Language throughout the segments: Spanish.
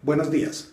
Buenos días,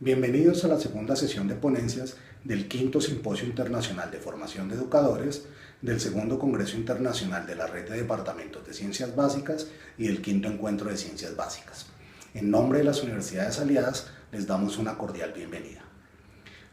bienvenidos a la segunda sesión de ponencias del quinto Simposio Internacional de Formación de Educadores, del segundo Congreso Internacional de la Red de Departamentos de Ciencias Básicas y del quinto Encuentro de Ciencias Básicas. En nombre de las universidades aliadas, les damos una cordial bienvenida.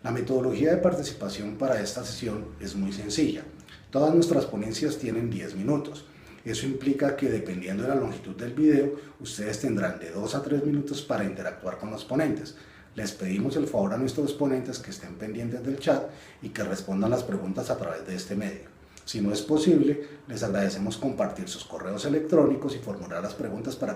La metodología de participación para esta sesión es muy sencilla. Todas nuestras ponencias tienen 10 minutos. Eso implica que dependiendo de la longitud del video, ustedes tendrán de 2 a 3 minutos para interactuar con los ponentes. Les pedimos el favor a nuestros ponentes que estén pendientes del chat y que respondan las preguntas a través de este medio. Si no es posible, les agradecemos compartir sus correos electrónicos y formular las preguntas para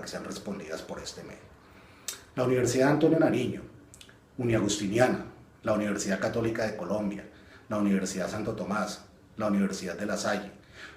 que sean respondidas por este medio. La Universidad Antonio Nariño, Uniagustiniana, la Universidad Católica de Colombia, la Universidad Santo Tomás, la Universidad de La Salle,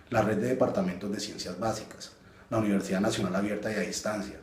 la Red de Departamentos de Ciencias Básicas, la Universidad Nacional Abierta y a Distancia,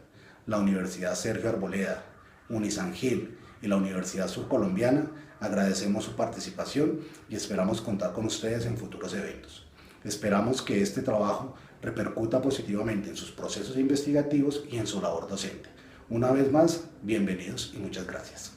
la Universidad Sergio Arboleda, Unisan Gil y la Universidad Surcolombiana, agradecemos su participación y esperamos contar con ustedes en futuros eventos. Esperamos que este trabajo repercuta positivamente en sus procesos investigativos y en su labor docente. Una vez más, bienvenidos y muchas gracias.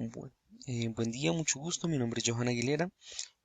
Bueno, buen día, mucho gusto. Mi nombre es Johan Aguilera.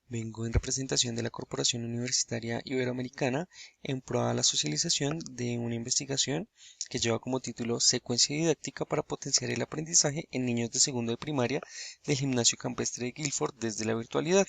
Vengo en representación de la Corporación Universitaria Iberoamericana en pro a la socialización de una investigación que lleva como título Secuencia didáctica para potenciar el aprendizaje en niños de segundo de primaria del Gimnasio Campestre de Guilford desde la virtualidad.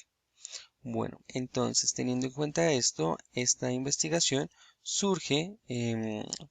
Bueno, entonces teniendo en cuenta esto, esta investigación surge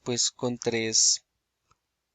pues con tres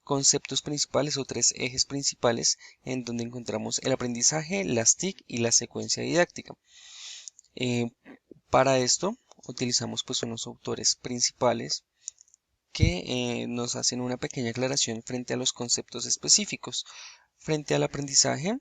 conceptos principales o tres ejes principales en donde encontramos el aprendizaje, las TIC y la secuencia didáctica. Eh, para esto utilizamos pues unos autores principales que nos hacen una pequeña aclaración frente a los conceptos específicos. Frente al aprendizaje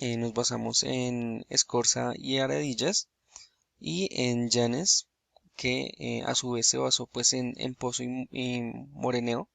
nos basamos en Scorza y Aradillas y en Janes, que a su vez se basó pues en Pozo y Moreneo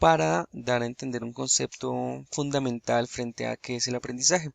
para dar a entender un concepto fundamental frente a qué es el aprendizaje,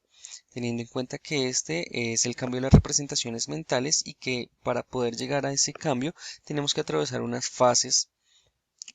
teniendo en cuenta que este es el cambio de las representaciones mentales y que para poder llegar a ese cambio tenemos que atravesar unas fases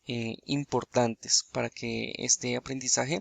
importantes para que este aprendizaje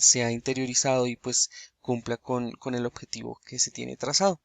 sea interiorizado y pues cumpla con el objetivo que se tiene trazado.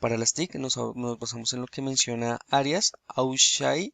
Para las TIC nos basamos en lo que menciona Arias, Aushai,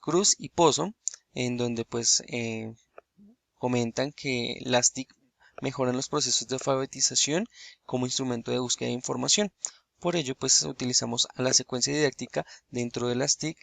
Cruz y Pozo, en donde pues comentan que las TIC mejoran los procesos de alfabetización como instrumento de búsqueda de información. Por ello, pues utilizamos a la secuencia didáctica dentro de las TIC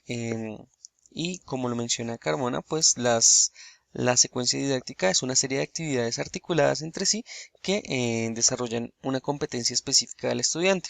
y como lo menciona Carmona, pues la secuencia didáctica es una serie de actividades articuladas entre sí que desarrollan una competencia específica del estudiante.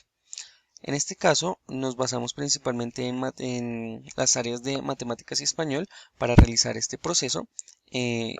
En este caso, nos basamos principalmente en las áreas de matemáticas y español para realizar este proceso eh,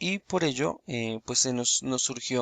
y por ello, pues nos surge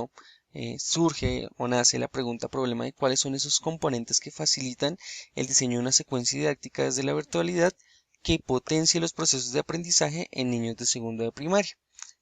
o nace la pregunta problema de cuáles son esos componentes que facilitan el diseño de una secuencia didáctica desde la virtualidad que potencie los procesos de aprendizaje en niños de segundo de primaria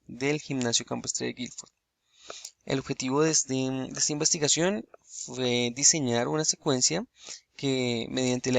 del Gimnasio Campestre de Guilford. El objetivo de esta investigación fue diseñar una secuencia que mediante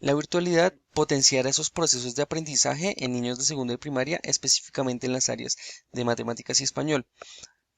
la virtualidad potenciara esos procesos de aprendizaje en niños de segundo de primaria, específicamente en las áreas de matemáticas y español.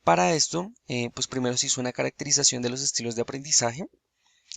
Para esto, pues primero se hizo una caracterización de los estilos de aprendizaje,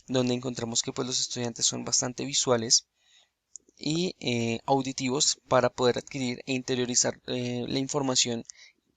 donde encontramos que pues los estudiantes son bastante visuales y auditivos para poder adquirir e interiorizar la información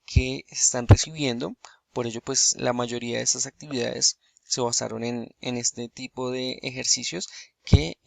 que están recibiendo. Por ello, pues la mayoría de estas actividades se basaron en este tipo de ejercicios que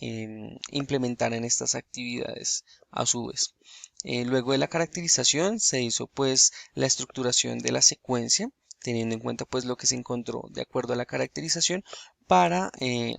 implementaran estas actividades a su vez. Luego de la caracterización se hizo pues la estructuración de la secuencia, teniendo en cuenta pues lo que se encontró de acuerdo a la caracterización para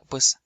pues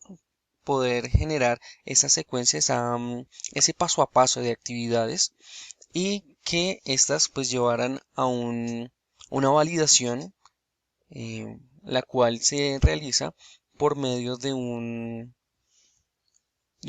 poder generar esa secuencia, ese paso a paso de actividades y que éstas pues llevaran a una validación, la cual se realiza por medio de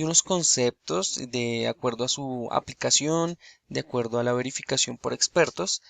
unos conceptos de acuerdo a su aplicación, de acuerdo a la verificación por expertos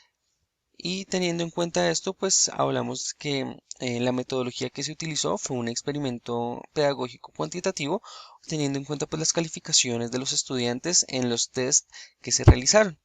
Y teniendo en cuenta esto, pues hablamos que la metodología que se utilizó fue un experimento pedagógico cuantitativo, teniendo en cuenta pues las calificaciones de los estudiantes en los test que se realizaron.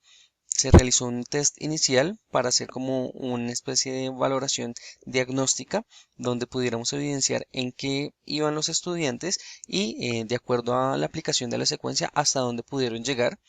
Se realizó un test inicial para hacer como una especie de valoración diagnóstica donde pudiéramos evidenciar en qué iban los estudiantes y de acuerdo a la aplicación de la secuencia hasta dónde pudieron llegar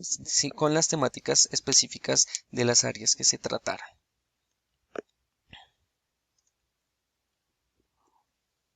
sí, con las temáticas específicas de las áreas que se trataran.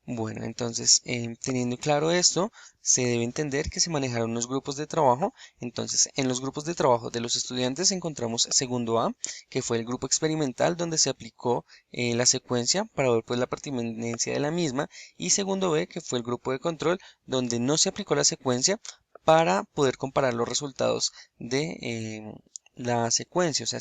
Bueno, entonces, teniendo claro esto, se debe entender que se manejaron unos grupos de trabajo. Entonces, en los grupos de trabajo de los estudiantes encontramos segundo A, que fue el grupo experimental donde se aplicó la secuencia para ver pues la pertinencia de la misma, y segundo B, que fue el grupo de control donde no se aplicó la secuencia para poder comparar los resultados de la secuencia, o sea,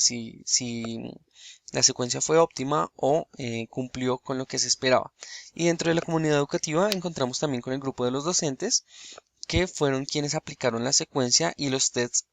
si la secuencia fue óptima o cumplió con lo que se esperaba. Y dentro de la comunidad educativa encontramos también con el grupo de los docentes, que fueron quienes aplicaron la secuencia y los test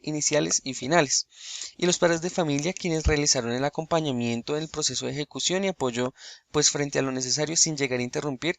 iniciales y finales. Y los padres de familia, quienes realizaron el acompañamiento del proceso de ejecución y apoyo pues frente a lo necesario sin llegar a interrumpir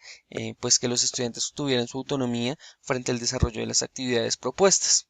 pues que los estudiantes tuvieran su autonomía frente al desarrollo de las actividades propuestas.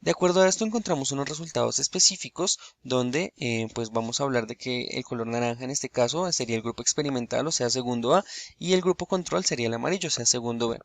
De acuerdo a esto encontramos unos resultados específicos donde pues vamos a hablar de que el color naranja en este caso sería el grupo experimental, o sea, segundo A, y el grupo control sería el amarillo, o sea, segundo B.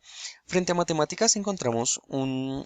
Frente a matemáticas encontramos un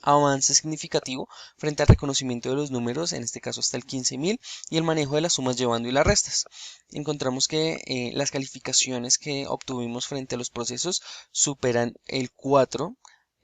avance significativo frente al reconocimiento de los números, en este caso hasta el 15.000, y el manejo de las sumas llevando y las restas. Encontramos que las calificaciones que obtuvimos frente a los procesos superan el 4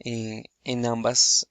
en ambos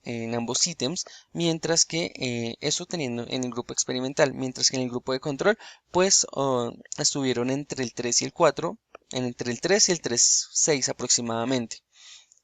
ítems, mientras que eso teniendo en el grupo experimental, mientras que en el grupo de control, pues estuvieron entre el 3 y el 4, entre el 3 y el 3,6 aproximadamente.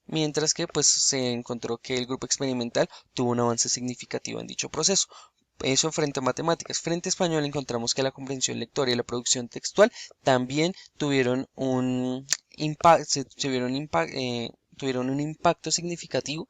Mientras que pues se encontró que el grupo experimental tuvo un avance significativo en dicho proceso. Eso frente a matemáticas. Frente a español encontramos que la comprensión lectora y la producción textual también tuvieron un impacto, tuvieron un impacto significativo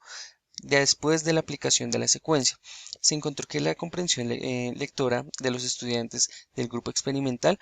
después de la aplicación de la secuencia. Se encontró que la comprensión lectora de los estudiantes del grupo experimental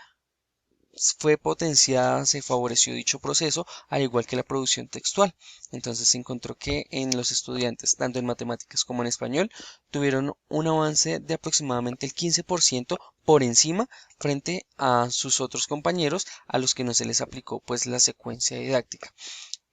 fue potenciada, se favoreció dicho proceso, al igual que la producción textual. Entonces se encontró que en los estudiantes, tanto en matemáticas como en español, tuvieron un avance de aproximadamente el 15% por encima frente a sus otros compañeros a los que no se les aplicó pues la secuencia didáctica.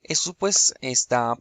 Esto pues está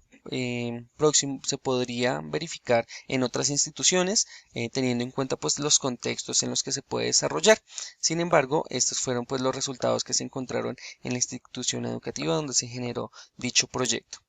próximo, se podría verificar en otras instituciones, teniendo en cuenta pues los contextos en los que se puede desarrollar. Sin embargo, estos fueron pues los resultados que se encontraron en la institución educativa donde se generó dicho proyecto.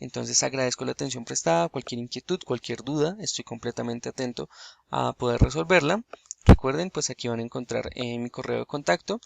Entonces agradezco la atención prestada, cualquier inquietud, cualquier duda, estoy completamente atento a poder resolverla. Recuerden, pues aquí van a encontrar mi correo de contacto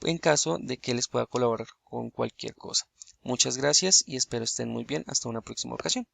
en caso de que les pueda colaborar con cualquier cosa. Muchas gracias y espero estén muy bien. Hasta una próxima ocasión.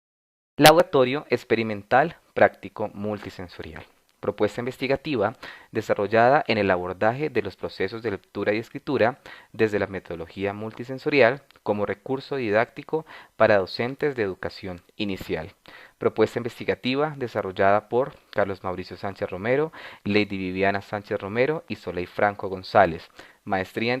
Laboratorio experimental práctico multisensorial. Propuesta investigativa desarrollada en el abordaje de los procesos de lectura y escritura desde la metodología multisensorial como recurso didáctico para docentes de educación inicial. Propuesta investigativa desarrollada por Carlos Mauricio Sánchez Romero, Lady Viviana Sánchez Romero y Soleil Franco González. Maestría en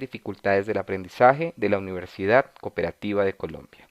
dificultades del aprendizaje de la Universidad Cooperativa de Colombia.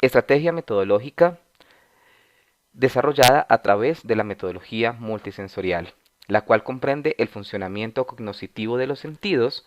Estrategia metodológica desarrollada a través de la metodología multisensorial, la cual comprende el funcionamiento cognoscitivo de los sentidos,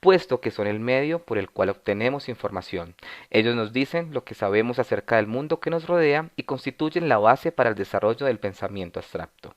puesto que son el medio por el cual obtenemos información. Ellos nos dicen lo que sabemos acerca del mundo que nos rodea y constituyen la base para el desarrollo del pensamiento abstracto.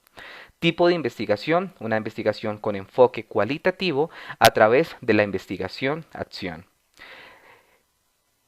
Tipo de investigación, una investigación con enfoque cualitativo a través de la investigación-acción.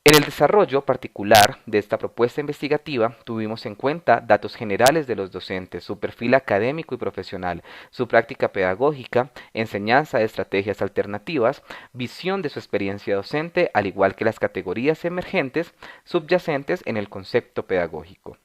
En el desarrollo particular de esta propuesta investigativa tuvimos en cuenta datos generales de los docentes, su perfil académico y profesional, su práctica pedagógica, enseñanza de estrategias alternativas, visión de su experiencia docente, al igual que las categorías emergentes subyacentes en el concepto pedagógico.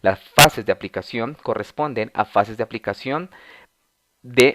Las fases de aplicación corresponden a fases de aplicación de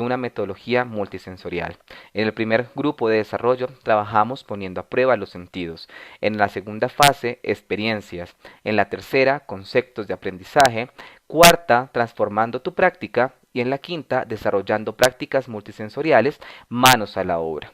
una metodología multisensorial. En el primer grupo de desarrollo trabajamos poniendo a prueba los sentidos. En la segunda fase, experiencias. En la tercera, conceptos de aprendizaje. Cuarta, transformando tu práctica. Y en la quinta, desarrollando prácticas multisensoriales, manos a la obra.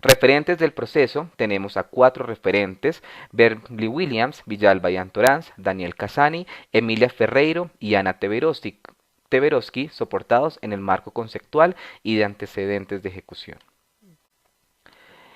Referentes del proceso, tenemos a 4 referentes: Berly Williams, Villalba y Antoranz, Daniel Casani, Emilia Ferreiro y Ana Teveroski, soportados en el marco conceptual y de antecedentes de ejecución.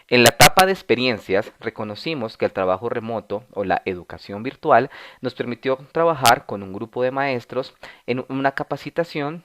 En la etapa de experiencias, reconocimos que el trabajo remoto o la educación virtual nos permitió trabajar con un grupo de maestros en una capacitación,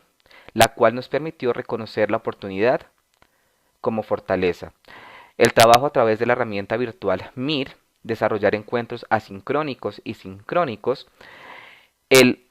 la cual nos permitió reconocer la oportunidad como fortaleza. El trabajo a través de la herramienta virtual MIR, desarrollar encuentros asincrónicos y sincrónicos, el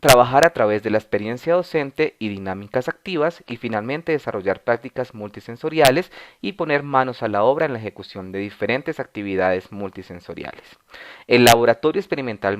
trabajar a través de la experiencia docente y dinámicas activas y finalmente desarrollar prácticas multisensoriales y poner manos a la obra en la ejecución de diferentes actividades multisensoriales. El laboratorio experimental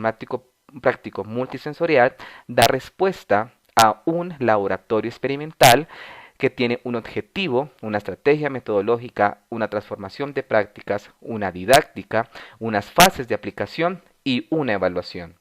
práctico multisensorial da respuesta a un laboratorio experimental que tiene un objetivo, una estrategia metodológica, una transformación de prácticas, una didáctica, unas fases de aplicación y una evaluación.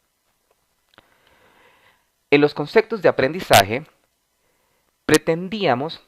En los conceptos de aprendizaje, pretendíamos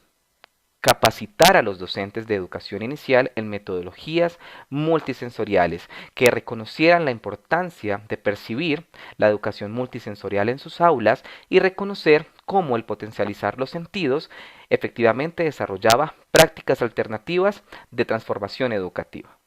capacitar a los docentes de educación inicial en metodologías multisensoriales que reconocieran la importancia de percibir la educación multisensorial en sus aulas y reconocer cómo el potencializar los sentidos efectivamente desarrollaba prácticas alternativas de transformación educativa.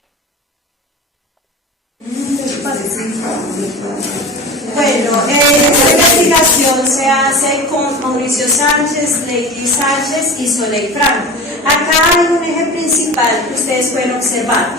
Bueno, esta investigación se hace con Mauricio Sánchez, Lady Sánchez y Soleil Franco. Acá hay un eje principal que ustedes pueden observar.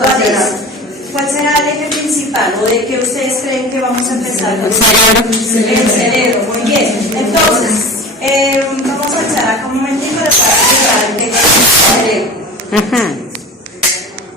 ¿Cuál será el eje principal o de qué ustedes creen que vamos a empezar? El cerebro, muy bien. Entonces, vamos a echar acá un momentito para explicar el cerebro.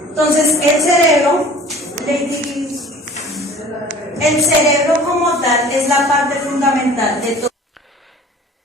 Entonces, el cerebro, el cerebro como tal es la parte fundamental de todo.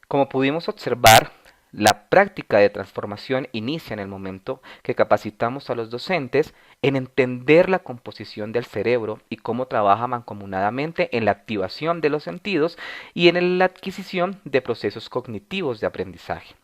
Como pudimos observar, la práctica de transformación inicia en el momento que capacitamos a los docentes en entender la composición del cerebro y cómo trabaja mancomunadamente en la activación de los sentidos y en la adquisición de procesos cognitivos de aprendizaje.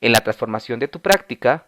En la transformación de tu práctica,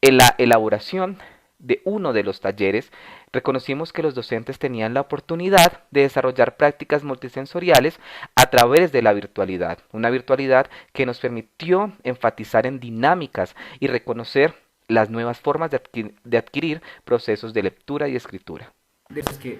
en la elaboración de uno de los talleres, reconocimos que los docentes tenían la oportunidad de desarrollar prácticas multisensoriales a través de la virtualidad, una virtualidad que nos permitió enfatizar en dinámicas y reconocer las nuevas formas de adquirir procesos de lectura y escritura. De esos que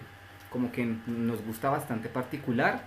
como que nos gusta bastante particular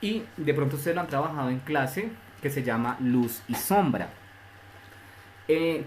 y de pronto ustedes lo han trabajado en clase, que se llama luz y sombra.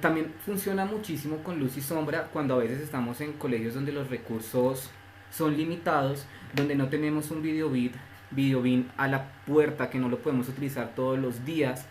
También funciona muchísimo con luz y sombra cuando a veces estamos en colegios donde los recursos son limitados, donde no tenemos un videobeam a la puerta, que no lo podemos utilizar todos los días.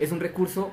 Es un recurso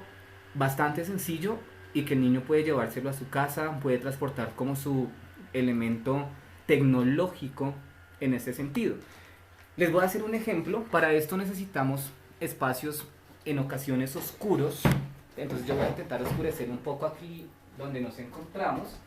bastante sencillo y que el niño puede llevárselo a su casa, puede transportar como su elemento tecnológico en este sentido. Les voy a hacer un ejemplo. Para esto necesitamos espacios en ocasiones oscuros. Entonces yo voy a intentar oscurecer un poco aquí donde nos encontramos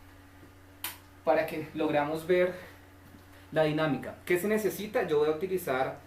para que logramos ver la dinámica. ¿Qué se necesita? Yo voy a utilizar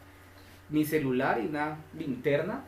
mi celular y una linterna.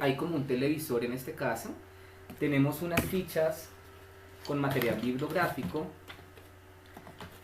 Hay como un televisor en este caso. Tenemos unas fichas con material bibliográfico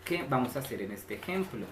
que vamos a hacer en este ejemplo.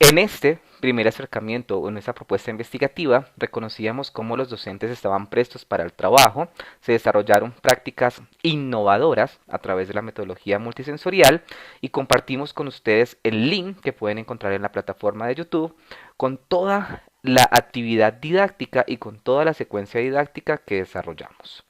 En este primer acercamiento o en esta propuesta investigativa, reconocíamos cómo los docentes estaban prestos para el trabajo, se desarrollaron prácticas innovadoras a través de la metodología multisensorial y compartimos con ustedes el link que pueden encontrar en la plataforma de YouTube con toda la actividad didáctica y con toda la secuencia didáctica que desarrollamos.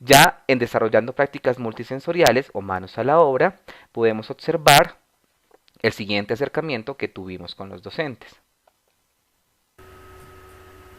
Ya en desarrollando prácticas multisensoriales o manos a la obra, podemos observar el siguiente acercamiento que tuvimos con los docentes.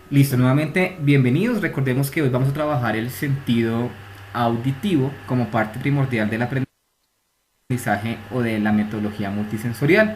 Listo, nuevamente bienvenidos. Recordemos que hoy vamos a trabajar el sentido auditivo como parte primordial del aprendizaje o de la metodología multisensorial.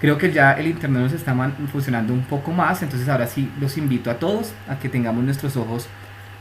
Creo que ya el internet nos está funcionando un poco más, entonces ahora sí los invito a todos a que tengamos nuestros ojos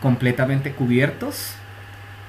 completamente cubiertos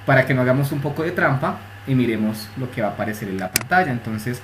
para que no hagamos un poco de trampa y miremos lo que va a aparecer en la pantalla. Entonces,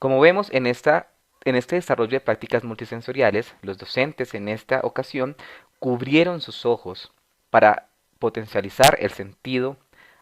como vemos en este desarrollo de prácticas multisensoriales, los docentes en esta ocasión cubrieron sus ojos para potencializar el sentido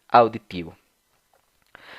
auditivo.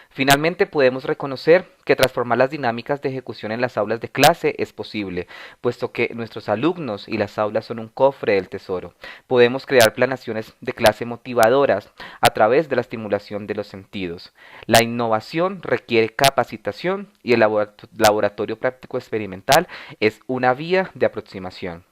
Finalmente podemos reconocer que transformar las dinámicas de ejecución en las aulas de clase es posible, puesto que nuestros alumnos y las aulas son un cofre del tesoro. Podemos crear planeaciones de clase motivadoras a través de la estimulación de los sentidos. La innovación requiere capacitación y el laboratorio práctico experimental es una vía de aproximación.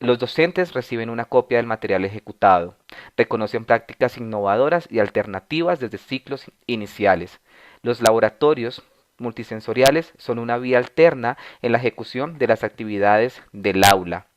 Los docentes reciben una copia del material ejecutado, reconocen prácticas innovadoras y alternativas desde ciclos iniciales. Los laboratorios multisensoriales son una vía alterna en la ejecución de las actividades del aula,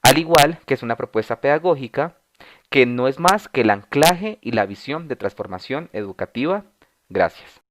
al igual que es una propuesta pedagógica que no es más que el anclaje y la visión de transformación educativa. Gracias.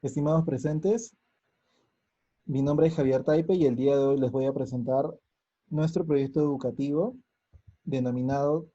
Estimados presentes, Mi nombre es Javier Taipe y el día de hoy les voy a presentar nuestro proyecto educativo denominado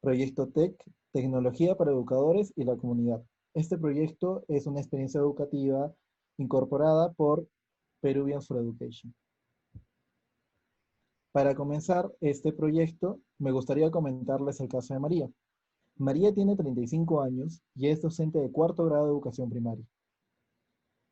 Proyecto TEC, Tecnología para Educadores y la Comunidad. Este proyecto es una experiencia educativa incorporada por Peruvians for Education. Para comenzar este proyecto, me gustaría comentarles el caso de María. María tiene 35 años y es docente de cuarto grado de educación primaria.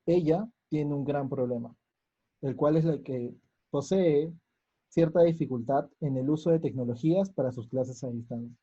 Ella tiene un gran problema, el cual es el que posee cierta dificultad en el uso de tecnologías para sus clases a distancia.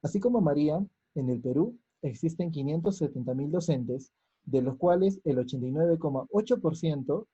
Así como María, en el Perú existen 570.000 docentes, de los cuales el 89,8%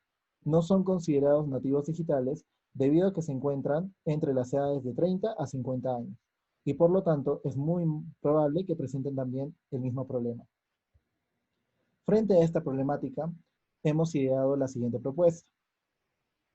no son considerados nativos digitales debido a que se encuentran entre las edades de 30 a 50 años. Y por lo tanto es muy probable que presenten también el mismo problema. Frente a esta problemática, hemos ideado la siguiente propuesta,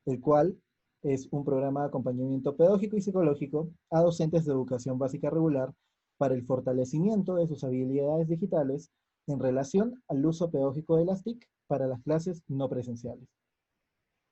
el cual es un programa de acompañamiento pedagógico y psicológico a docentes de educación básica regular para el fortalecimiento de sus habilidades digitales en relación al uso pedagógico de las TIC para las clases no presenciales.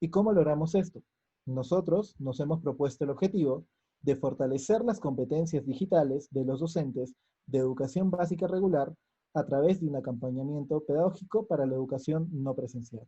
¿Y cómo logramos esto? Nosotros nos hemos propuesto el objetivo de fortalecer las competencias digitales de los docentes de educación básica regular a través de un acompañamiento pedagógico para la educación no presencial.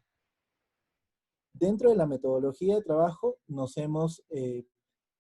Dentro de la metodología de trabajo nos hemos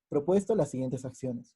propuesto las siguientes acciones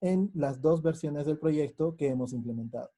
en las dos versiones del proyecto que hemos implementado.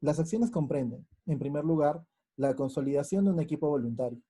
Las acciones comprenden, en primer lugar, la consolidación de un equipo voluntario.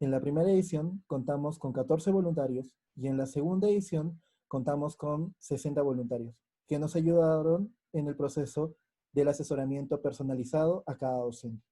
En la primera edición contamos con 14 voluntarios y en la segunda edición contamos con 60 voluntarios, que nos ayudaron en el proceso del asesoramiento personalizado a cada docente.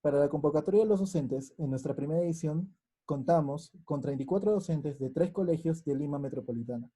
Para la convocatoria de los docentes, en nuestra primera edición, contamos con 34 docentes de 3 colegios de Lima Metropolitana.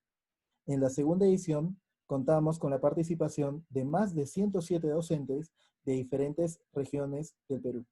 En la segunda edición, contamos con la participación de más de 107 docentes de diferentes regiones del Perú.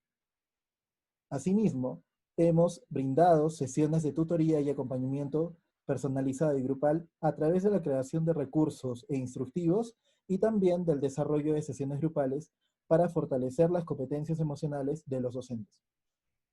Asimismo, hemos brindado sesiones de tutoría y acompañamiento personalizado y grupal a través de la creación de recursos e instructivos y también del desarrollo de sesiones grupales para fortalecer las competencias emocionales de los docentes.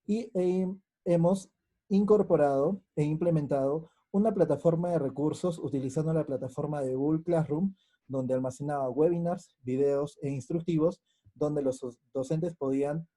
Y hemos incorporado e implementado una plataforma de recursos utilizando la plataforma de Google Classroom, donde almacenaba webinars, videos e instructivos, donde los docentes podían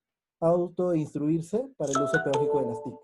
autoinstruirse para el uso pedagógico de las TIC.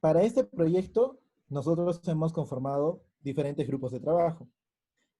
Para este proyecto, nosotros hemos conformado diferentes grupos de trabajo.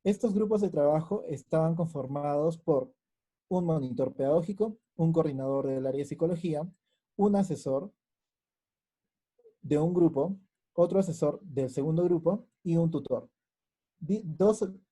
Estos grupos de trabajo estaban conformados por un monitor pedagógico, un coordinador del área de psicología, un asesor de un grupo, otro asesor del segundo grupo y un tutor.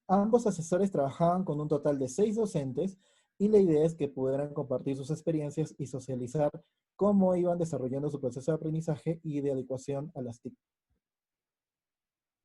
Ambos asesores trabajaban con un total de 6 docentes y la idea es que pudieran compartir sus experiencias y socializar cómo iban desarrollando su proceso de aprendizaje y de adecuación a las TIC.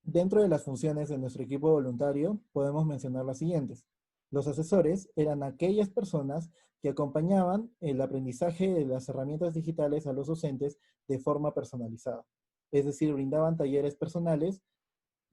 Dentro de las funciones de nuestro equipo voluntario, podemos mencionar las siguientes. Los asesores eran aquellas personas que acompañaban el aprendizaje de las herramientas digitales a los docentes de forma personalizada. Es decir, brindaban talleres personales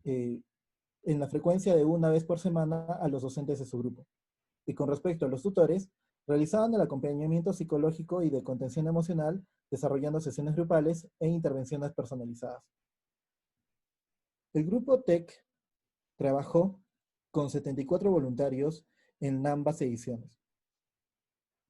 en la frecuencia de una vez por semana a los docentes de su grupo. Y con respecto a los tutores, realizaban el acompañamiento psicológico y de contención emocional, desarrollando sesiones grupales e intervenciones personalizadas. El grupo TEC trabajó con 74 voluntarios en ambas ediciones,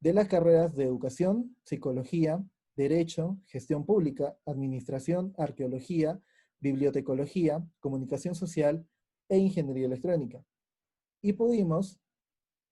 de las carreras de Educación, Psicología, Derecho, Gestión Pública, Administración, Arqueología, Bibliotecología, Comunicación Social e Ingeniería Electrónica. Y pudimos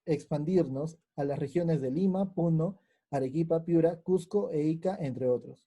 expandirnos a las regiones de Lima, Puno, Arequipa, Piura, Cusco e Ica, entre otros.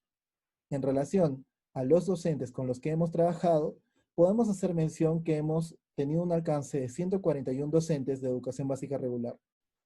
En relación a los docentes con los que hemos trabajado, podemos hacer mención que hemos tenido un alcance de 141 docentes de educación básica regular,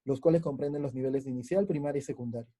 los cuales comprenden los niveles de inicial, primaria y secundaria,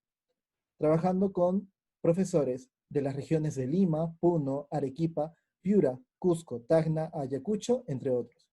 trabajando con profesores de las regiones de Lima, Puno, Arequipa, Piura, Cusco, Tacna, Ayacucho, entre otros.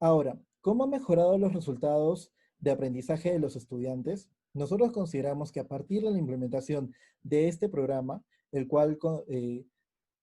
Ahora, ¿cómo han mejorado los resultados de aprendizaje de los estudiantes? Nosotros consideramos que a partir de la implementación de este programa, el cual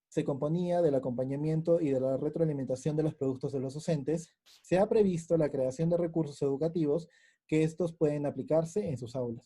se componía del acompañamiento y de la retroalimentación de los productos de los docentes, se ha previsto la creación de recursos educativos que estos pueden aplicarse en sus aulas.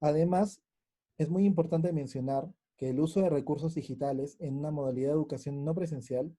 Además, es muy importante mencionar que el uso de recursos digitales en una modalidad de educación no presencial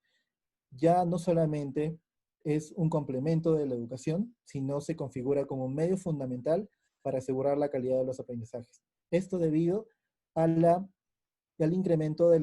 ya no solamente es un complemento de la educación, sino se configura como un medio fundamental para asegurar la calidad de los aprendizajes. Esto debido a al incremento de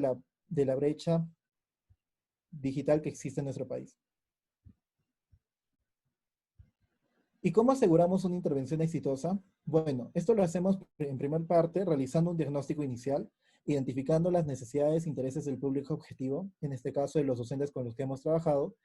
la brecha digital que existe en nuestro país. ¿Y cómo aseguramos una intervención exitosa? Bueno, esto lo hacemos en primer parte realizando un diagnóstico inicial, identificando las necesidades e intereses del público objetivo, en este caso de los docentes con los que hemos trabajado,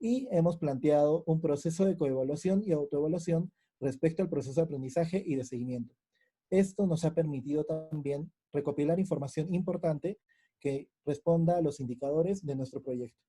y hemos planteado un proceso de coevaluación y autoevaluación respecto al proceso de aprendizaje y de seguimiento. Esto nos ha permitido también recopilar información importante que responda a los indicadores de nuestro proyecto.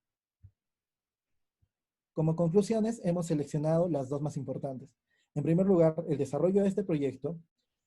Como conclusiones, hemos seleccionado las dos más importantes. En primer lugar, el desarrollo de este proyecto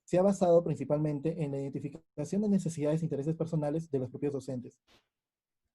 se ha basado principalmente en la identificación de necesidades e intereses personales de los propios docentes,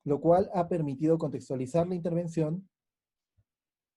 lo cual ha permitido contextualizar la intervención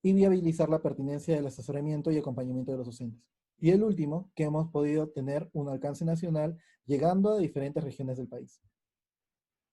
y viabilizar la pertinencia del asesoramiento y acompañamiento de los docentes. Y el último, que hemos podido tener un alcance nacional llegando a diferentes regiones del país.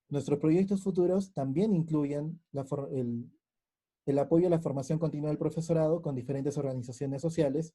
Nuestros proyectos futuros también incluyen el apoyo a la formación continua del profesorado con diferentes organizaciones sociales.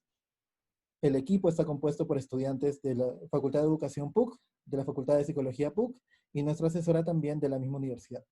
El equipo está compuesto por estudiantes de la Facultad de Educación PUC, de la Facultad de Psicología PUC y nuestra asesora también de la misma universidad.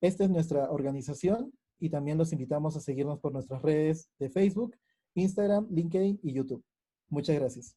Esta es nuestra organización y también los invitamos a seguirnos por nuestras redes de Facebook, Instagram, LinkedIn y YouTube. Muchas gracias.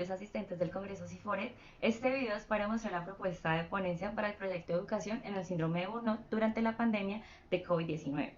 amables asistentes del Congreso CIFORET, este video es para mostrar la propuesta de ponencia para el proyecto de educación en el síndrome de Burnout durante la pandemia de COVID-19.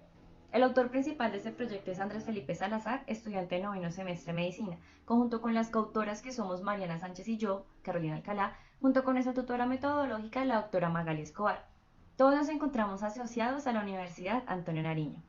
El autor principal de este proyecto es Andrés Felipe Salazar, estudiante de noveno semestre de medicina, conjunto con las coautoras que somos Mariana Sánchez y yo, Carolina Alcalá, junto con nuestra tutora metodológica, la doctora Magali Escobar. Todos nos encontramos asociados a la Universidad Antonio Nariño.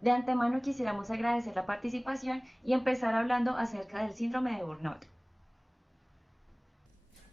De antemano quisiéramos agradecer la participación y empezar hablando acerca del síndrome de burnout.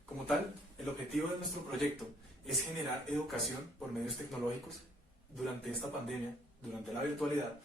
Como tal, el objetivo de nuestro proyecto es generar educación por medios tecnológicos durante esta pandemia, durante la virtualidad,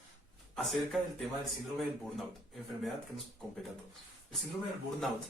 acerca del tema del síndrome del burnout, enfermedad que nos compete a todos. El síndrome del burnout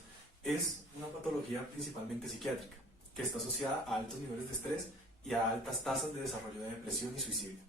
es una patología principalmente psiquiátrica, que está asociada a altos niveles de estrés y a altas tasas de desarrollo de depresión y suicidio.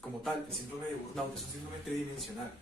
Como tal, el síndrome de burnout es un síndrome tridimensional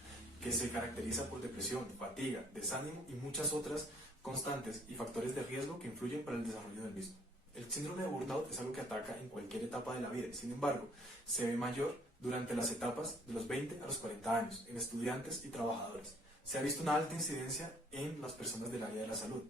que se caracteriza por depresión, fatiga, desánimo y muchas otras constantes y factores de riesgo que influyen para el desarrollo del mismo. El síndrome de burnout es algo que ataca en cualquier etapa de la vida, sin embargo, se ve mayor durante las etapas de los 20 a los 40 años, en estudiantes y trabajadores. Se ha visto una alta incidencia en las personas del área de la salud,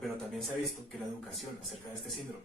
pero también se ha visto que la educación acerca de este síndrome,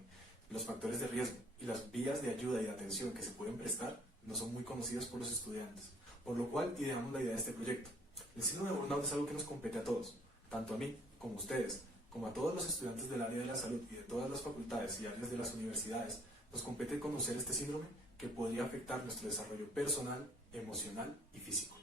los factores de riesgo y las vías de ayuda y de atención que se pueden prestar no son muy conocidas por los estudiantes, por lo cual ideamos la idea de este proyecto. El síndrome de burnout es algo que nos compete a todos, tanto a mí como a ustedes, como a todos los estudiantes del área de la salud y de todas las facultades y áreas de las universidades. Nos compete conocer este síndrome que podría afectar nuestro desarrollo personal, emocional y físico.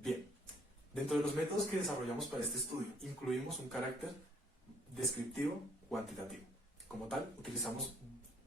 Bien, dentro de los métodos que desarrollamos para este estudio, incluimos un carácter descriptivo cuantitativo. Como tal, utilizamos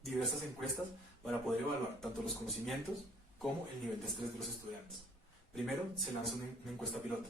diversas encuestas para poder evaluar tanto los conocimientos como el nivel de estrés de los estudiantes. Primero, se lanza una encuesta piloto.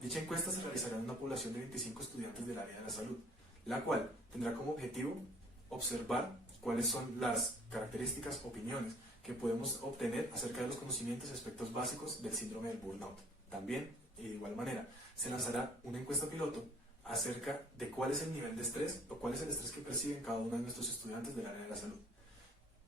Dicha encuesta se realizará en una población de 25 estudiantes del área de la salud, la cual tendrá como objetivo observar cuáles son las características, opiniones que podemos obtener acerca de los conocimientos y aspectos básicos del síndrome del burnout. También, de igual manera, se lanzará una encuesta piloto acerca de cuál es el nivel de estrés o cuál es el estrés que perciben cada uno de nuestros estudiantes del área de la salud.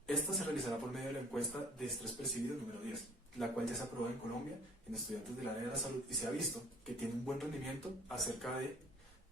Esta se realizará por medio de la encuesta de estrés percibido número 10, la cual ya se aprobó en Colombia en estudiantes del área de la salud y se ha visto que tiene un buen rendimiento acerca de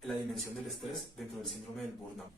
la dimensión del estrés dentro del síndrome del burnout.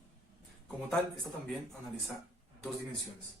Como tal, esta también analiza dos dimensiones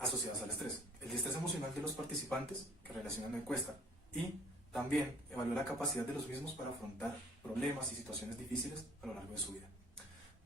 asociadas al estrés: el estrés emocional de los participantes que relacionan la encuesta y también evalúa la capacidad de los mismos para afrontar problemas y situaciones difíciles a lo largo de su vida.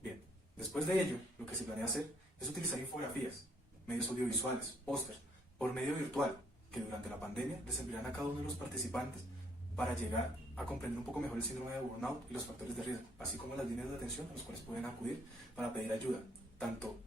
Bien, después de ello, lo que se planea hacer es utilizar infografías, medios audiovisuales, pósters, por medio virtual, que durante la pandemia les servirán a cada uno de los participantes para llegar a comprender un poco mejor el síndrome de burnout y los factores de riesgo, así como las líneas de atención a los cuales pueden acudir para pedir ayuda, tanto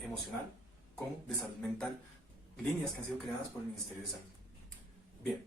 emocional como de salud mental, líneas que han sido creadas por el Ministerio de Salud. Bien,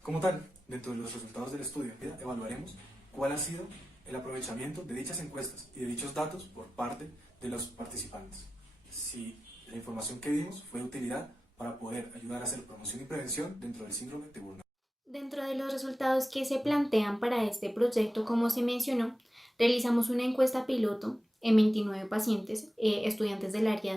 como tal, dentro de los resultados del estudio, evaluaremos cuál ha sido el aprovechamiento de dichas encuestas y de dichos datos por parte de los participantes. Si la información que dimos fue de utilidad para poder ayudar a hacer promoción y prevención dentro del síndrome de burnout. Dentro de los resultados que se plantean para este proyecto, como se mencionó, realizamos una encuesta piloto en 29 pacientes, estudiantes del área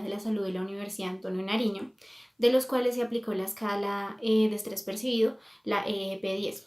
de la salud de la Universidad Antonio Nariño, de los cuales se aplicó la escala de estrés percibido, la EEP-10,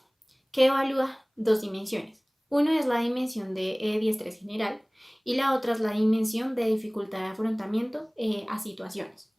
que evalúa dos dimensiones. Uno es la dimensión de estrés general y la otra es la dimensión de dificultad de afrontamiento a situaciones.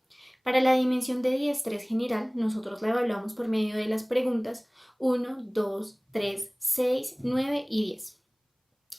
Para la dimensión de estrés general, nosotros la evaluamos por medio de las preguntas 1, 2, 3, 6, 9 y 10.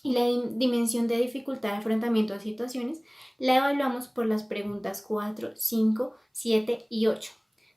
Y la dimensión de dificultad de afrontamiento a situaciones la evaluamos por las preguntas 4, 5, 7 y 8.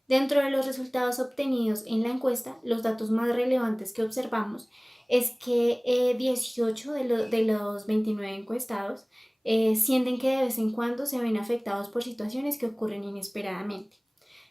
Dentro de los resultados obtenidos en la encuesta, los datos más relevantes que observamos es que 18 de los 29 encuestados sienten que de vez en cuando se ven afectados por situaciones que ocurren inesperadamente.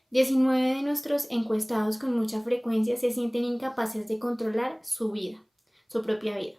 19 de nuestros encuestados con mucha frecuencia se sienten incapaces de controlar su vida, su propia vida.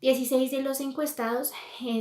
16 de los encuestados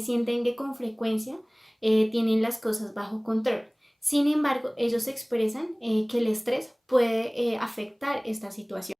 sienten que con frecuencia tienen las cosas bajo control. Sin embargo, ellos expresan que el estrés puede afectar estas situaciones.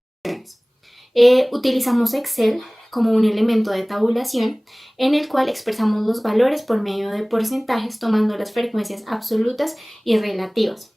Utilizamos Excel como un elemento de tabulación en el cual expresamos los valores por medio de porcentajes tomando las frecuencias absolutas y relativas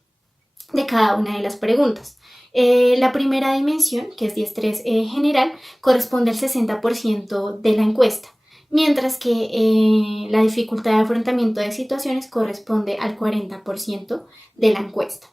de cada una de las preguntas. La primera dimensión, que es de estrés general, corresponde al 60% de la encuesta, mientras que la dificultad de afrontamiento de situaciones corresponde al 40% de la encuesta.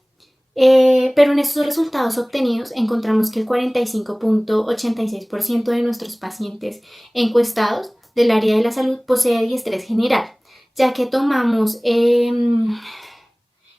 Pero en estos resultados obtenidos encontramos que el 45.86% de nuestros pacientes encuestados del área de la salud posee diestrés general, ya que tomamos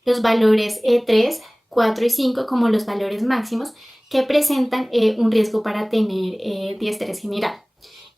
los valores 3, 4 y 5 como los valores máximos que presentan un riesgo para tener diestrés general.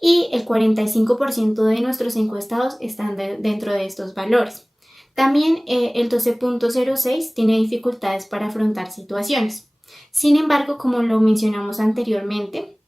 Y el 45% de nuestros encuestados están dentro de estos valores. También el 12.06 tiene dificultades para afrontar situaciones. Sin embargo, como lo mencionamos anteriormente,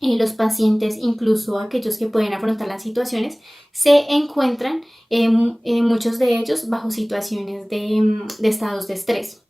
los pacientes, incluso aquellos que pueden afrontar las situaciones, se encuentran, muchos de ellos, bajo situaciones de estados de estrés.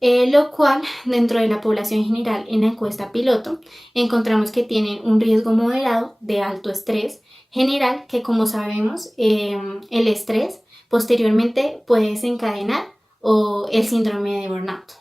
Lo cual, dentro de la población general en la encuesta piloto, encontramos que tienen un riesgo moderado de alto estrés general, que como sabemos, el estrés posteriormente puede desencadenar o el síndrome de burnout.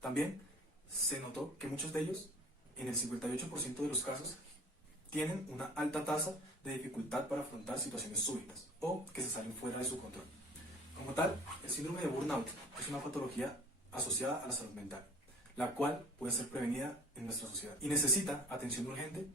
También se notó que muchos de ellos, en el 58% de los casos, tienen una alta tasa de dificultad para afrontar situaciones súbitas o que se salen fuera de su control. Como tal, el síndrome de burnout es una patología asociada a la salud mental, la cual puede ser prevenida en nuestra sociedad y necesita atención urgente,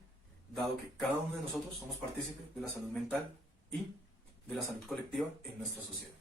dado que cada uno de nosotros somos partícipes de la salud mental y de la salud colectiva en nuestra sociedad.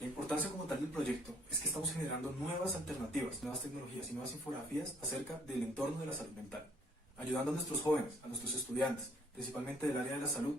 La importancia como tal del proyecto es que estamos generando nuevas alternativas, nuevas tecnologías y nuevas infografías acerca del entorno de la salud mental, ayudando a nuestros jóvenes, a nuestros estudiantes, principalmente del área de la salud,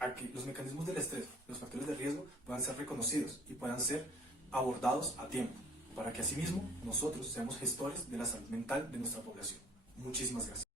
a que los mecanismos del estrés, los factores de riesgo, puedan ser reconocidos y puedan ser abordados a tiempo, para que asimismo nosotros seamos gestores de la salud mental de nuestra población. Muchísimas gracias.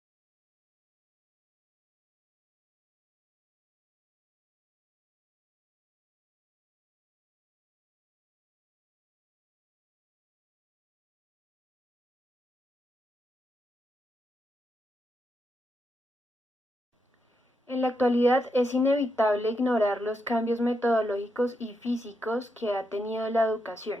En la actualidad es inevitable ignorar los cambios metodológicos y físicos que ha tenido la educación.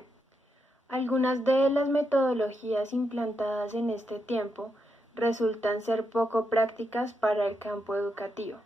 Algunas de las metodologías implantadas en este tiempo resultan ser poco prácticas para el campo educativo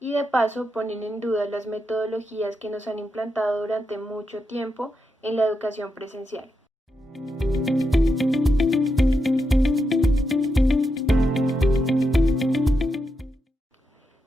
y de paso ponen en duda las metodologías que nos han implantado durante mucho tiempo en la educación presencial.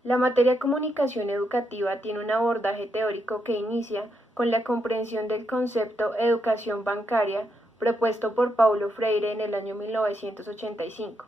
La materia comunicación educativa tiene un abordaje teórico que inicia con la comprensión del concepto educación bancaria propuesto por Paulo Freire en el año 1985.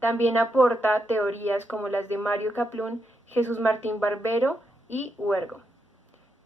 También aporta teorías como las de Mario Kaplún, Jesús Martín Barbero y Huergo.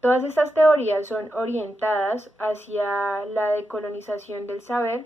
Todas estas teorías son orientadas hacia la decolonización del saber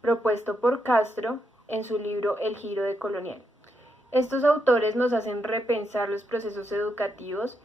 propuesto por Castro en su libro El giro decolonial. Estos autores nos hacen repensar los procesos educativos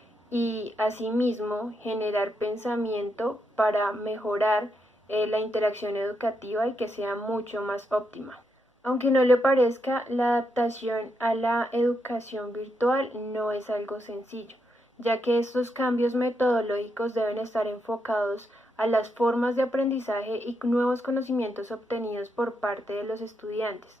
y asimismo generar pensamiento para mejorar la interacción educativa y que sea mucho más óptima. Aunque no le parezca, la adaptación a la educación virtual no es algo sencillo, ya que estos cambios metodológicos deben estar enfocados a las formas de aprendizaje y nuevos conocimientos obtenidos por parte de los estudiantes.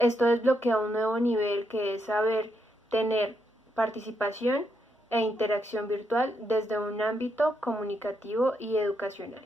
Esto desbloquea un nuevo nivel que es saber tener participación e interacción virtual desde un ámbito comunicativo y educacional.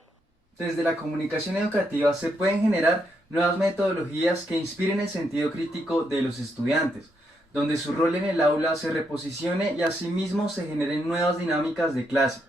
Desde la comunicación educativa se pueden generar nuevas metodologías que inspiren el sentido crítico de los estudiantes, donde su rol en el aula se reposicione y asimismo se generen nuevas dinámicas de clase.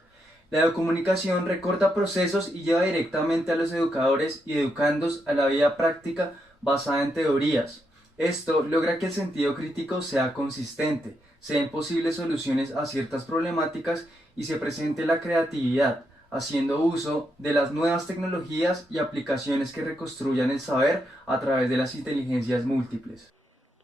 La comunicación recorta procesos y lleva directamente a los educadores y educandos a la vida práctica basada en teorías. Esto logra que el sentido crítico sea consistente, se den posibles soluciones a ciertas problemáticas y se presente la creatividad, haciendo uso de las nuevas tecnologías y aplicaciones que reconstruyan el saber a través de las inteligencias múltiples.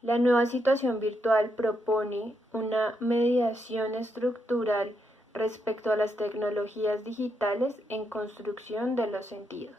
La nueva situación virtual propone una mediación estructural respecto a las tecnologías digitales en construcción de los sentidos.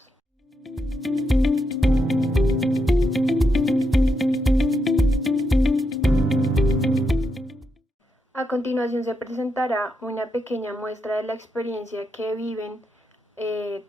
A continuación se presentará una pequeña muestra de la experiencia que viven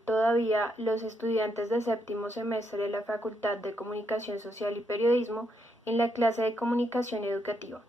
todavía los estudiantes de séptimo semestre de la Facultad de Comunicación Social y Periodismo en la clase de Comunicación Educativa.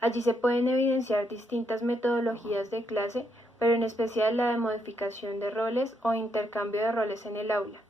Allí se pueden evidenciar distintas metodologías de clase, pero en especial la de modificación de roles o intercambio de roles en el aula.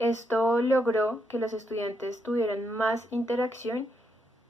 Esto logró que los estudiantes tuvieran más interacción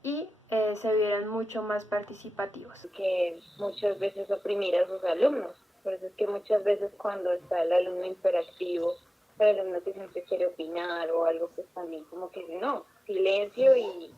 y se vieran mucho más participativos. Que muchas veces oprimir a sus alumnos, por eso es que muchas veces cuando está el alumno hiperactivo, el alumno que siempre quiere opinar o algo, pues también como que no, silencio y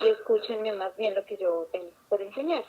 escúchenme más bien lo que yo tengo por enseñar.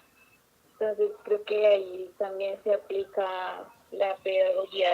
Entonces creo que ahí también se aplica la pedagogía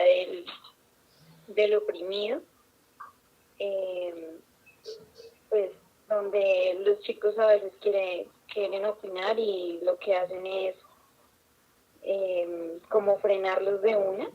del oprimido, pues donde los chicos a veces quieren opinar y lo que hacen es como frenarlos de una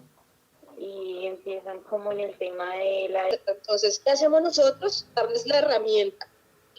y empiezan como en el tema de la... Entonces, ¿qué hacemos nosotros? Darles la herramienta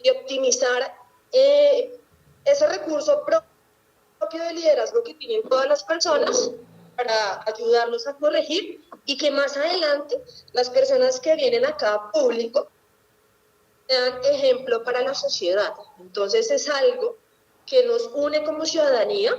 y optimizar ese recurso propio de liderazgo que tienen todas las personas para ayudarlos a corregir y que más adelante las personas que vienen acá a público sean ejemplo para la sociedad. Entonces es algo que nos une como ciudadanía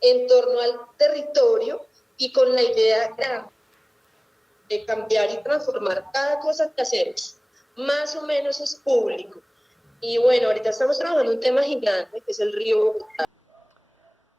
en torno al territorio y con la idea de cambiar y transformar cada cosa que hacemos. Más o menos es público. Y bueno, ahorita estamos trabajando un tema gigante que es el río Bogotá.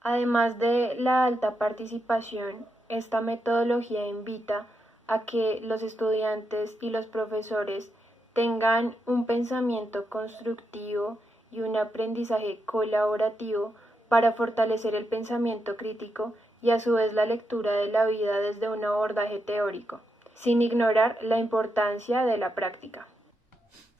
Además de la alta participación, esta metodología invita a que los estudiantes y los profesores tengan un pensamiento constructivo y un aprendizaje colaborativo para fortalecer el pensamiento crítico y a su vez la lectura de la vida desde un abordaje teórico, sin ignorar la importancia de la práctica.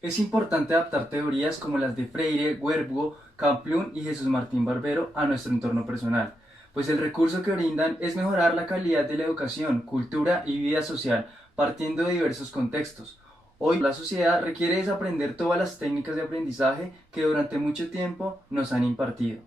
Es importante adaptar teorías como las de Freire, Huergo, Kaplún y Jesús Martín Barbero a nuestro entorno personal, pues el recurso que brindan es mejorar la calidad de la educación, cultura y vida social, partiendo de diversos contextos. Hoy la sociedad requiere desaprender todas las técnicas de aprendizaje que durante mucho tiempo nos han impartido.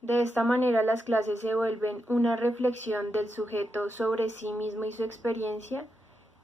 De esta manera las clases se vuelven una reflexión del sujeto sobre sí mismo y su experiencia,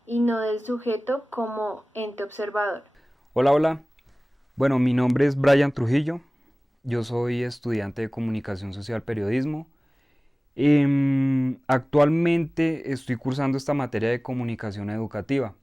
y no del sujeto como ente observador. Hola. Bueno, mi nombre es Brian Trujillo. Yo soy estudiante de Comunicación Social Periodismo. Actualmente estoy cursando esta materia de Comunicación Educativa,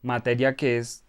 materia que es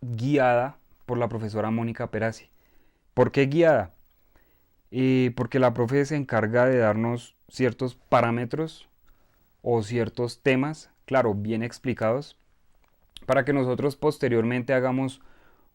guiada por la profesora Mónica Perazzi. ¿Por qué guiada? Porque la profe se encarga de darnos ciertos parámetros o ciertos temas, claro, bien explicados, para que nosotros posteriormente hagamos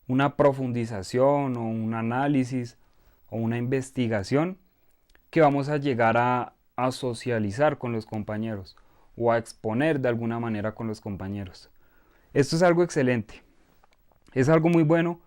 una profundización o un análisis o una investigación que vamos a llegar a socializar con los compañeros o a exponer de alguna manera con los compañeros. Esto es algo excelente, es algo muy bueno,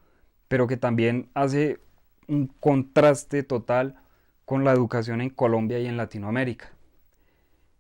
pero que también hace un contraste total con la educación en Colombia y en Latinoamérica.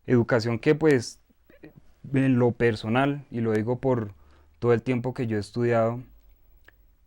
Educación que pues en lo personal, y lo digo por todo el tiempo que yo he estudiado,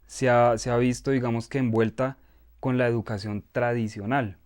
se ha visto, digamos que envuelta con la educación tradicional.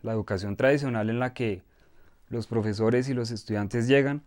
La educación tradicional en la que los profesores y los estudiantes llegan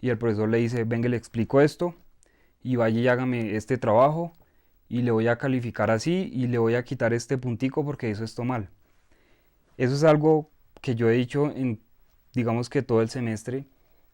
y el profesor le dice, venga, le explico esto y vaya y hágame este trabajo y le voy a calificar así y le voy a quitar este puntico porque hizo esto mal. Eso es algo que yo he dicho en, digamos que todo el semestre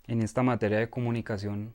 en esta materia de comunicación,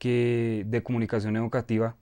de comunicación educativa,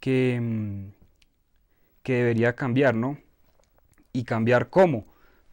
que debería cambiar, ¿no? ¿Y cambiar cómo?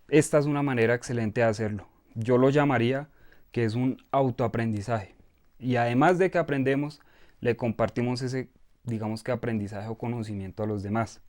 Esta es una manera excelente de hacerlo. Yo lo llamaría que es un autoaprendizaje. Y además de que aprendemos, le compartimos ese, digamos que aprendizaje o conocimiento a los demás.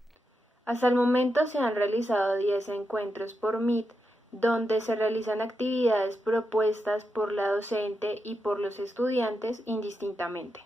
Hasta el momento se han realizado 10 encuentros por Meet, donde se realizan actividades propuestas por la docente y por los estudiantes indistintamente.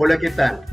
Hola, ¿qué tal?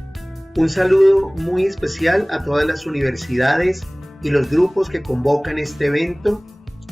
Un saludo muy especial a todas las universidades y los grupos que convocan este evento,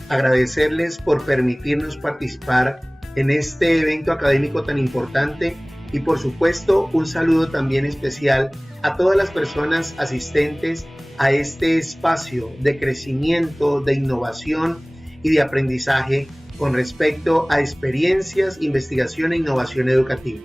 agradecerles por permitirnos participar en este evento académico tan importante y por supuesto un saludo también especial a todas las personas asistentes a este espacio de crecimiento, de innovación y de aprendizaje con respecto a experiencias, investigación e innovación educativa.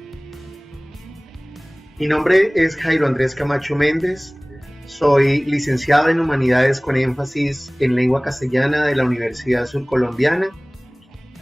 Mi nombre es Jairo Andrés Camacho Méndez, soy licenciado en Humanidades con énfasis en lengua castellana de la Universidad Surcolombiana,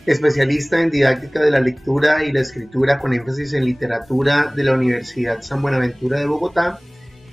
especialista en didáctica de la lectura y la escritura con énfasis en literatura de la Universidad San Buenaventura de Bogotá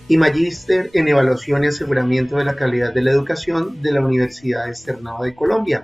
y magíster en evaluación y aseguramiento de la calidad de la educación de la Universidad Externado de Colombia.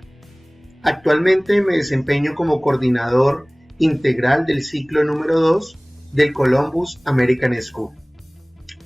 Actualmente me desempeño como coordinador integral del ciclo número 2 del Columbus American School.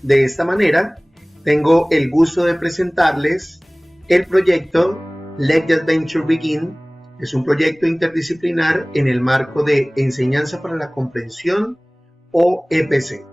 De esta manera, tengo el gusto de presentarles el proyecto Let the Adventure Begin. Es un proyecto interdisciplinar en el marco de Enseñanza para la Comprensión o EPC.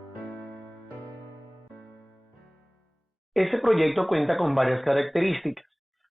Este proyecto cuenta con varias características.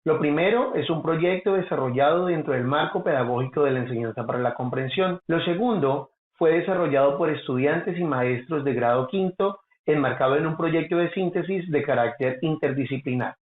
Lo primero es un proyecto desarrollado dentro del marco pedagógico de la Enseñanza para la Comprensión. Lo segundo fue desarrollado por estudiantes y maestros de grado quinto, enmarcado en un proyecto de síntesis de carácter interdisciplinar.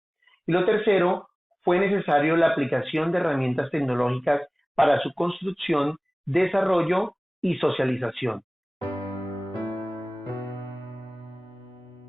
Y lo tercero, fue necesario la aplicación de herramientas tecnológicas para su construcción, desarrollo y socialización.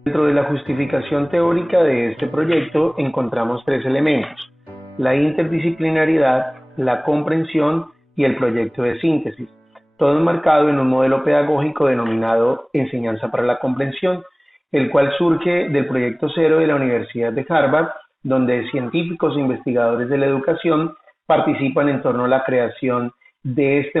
Dentro de la justificación teórica de este proyecto encontramos tres elementos: la interdisciplinaridad, la comprensión y el proyecto de síntesis, todo enmarcado en un modelo pedagógico denominado Enseñanza para la Comprensión, el cual surge del proyecto cero de la Universidad de Harvard, donde científicos e investigadores de la educación participan en torno a la creación de este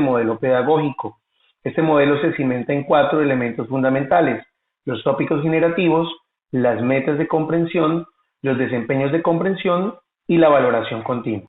modelo pedagógico. Este modelo se cimenta en 4 elementos fundamentales: los tópicos generativos, las metas de comprensión, los desempeños de comprensión y la valoración continua.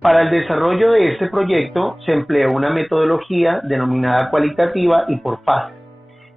Para el desarrollo de este proyecto se empleó una metodología denominada cualitativa y por fases.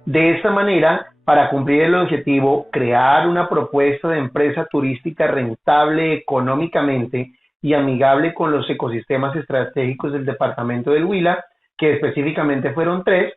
De esta manera, para cumplir el objetivo, crear una propuesta de empresa turística rentable económicamente y amigable con los ecosistemas estratégicos del departamento del Huila, que específicamente fueron 3,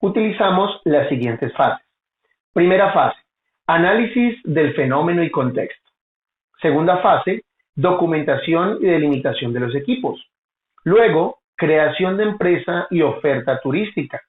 utilizamos las siguientes fases. Primera fase, análisis del fenómeno y contexto. Segunda fase, documentación y delimitación de los equipos. Luego, creación de empresa y oferta turística.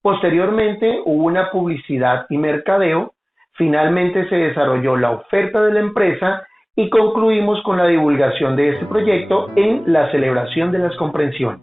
Posteriormente hubo una publicidad y mercadeo. Finalmente se desarrolló la oferta de la empresa y concluimos con la divulgación de este proyecto en la celebración de las comprensiones.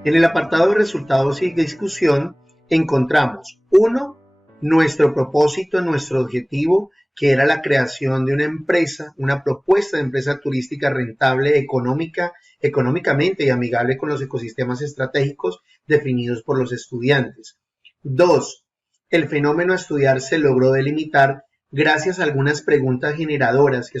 En el apartado de resultados y discusión encontramos 1. Nuestro propósito, nuestro objetivo, que era la creación de una empresa, una propuesta de empresa turística rentable económicamente y amigable con los ecosistemas estratégicos definidos por los estudiantes. 2. El fenómeno a estudiar se logró delimitar gracias a algunas preguntas generadoras, que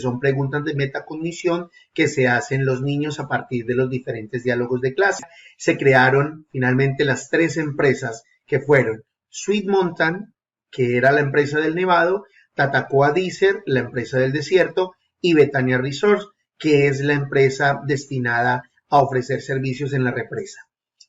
son preguntas de metacognición que se hacen los niños a partir de los diferentes diálogos de clase. Se crearon finalmente las 3 empresas que fueron Sweet Mountain, que era la empresa del Nevado, Tatacoa Desert, la empresa del desierto, y Betania Resorts, que es la empresa destinada a ofrecer servicios en la represa.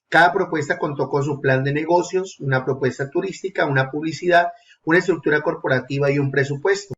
Cada propuesta contó con su plan de negocios, una propuesta turística, una publicidad, una estructura corporativa y un presupuesto.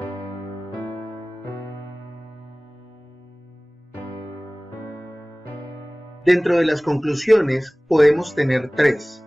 Dentro de las conclusiones podemos tener 3.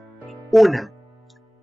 Una,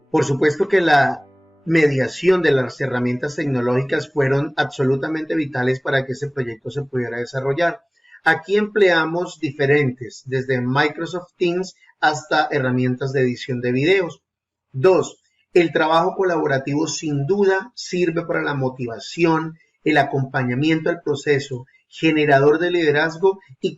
por supuesto que la mediación de las herramientas tecnológicas fueron absolutamente vitales para que ese proyecto se pudiera desarrollar. Aquí empleamos diferentes, desde Microsoft Teams hasta herramientas de edición de videos. 2. El trabajo colaborativo sin duda sirve para la motivación, el acompañamiento al proceso, generador de liderazgo y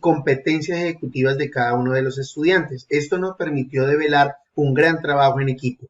competencias ejecutivas de cada uno de los estudiantes. Esto nos permitió develar un gran trabajo en equipo.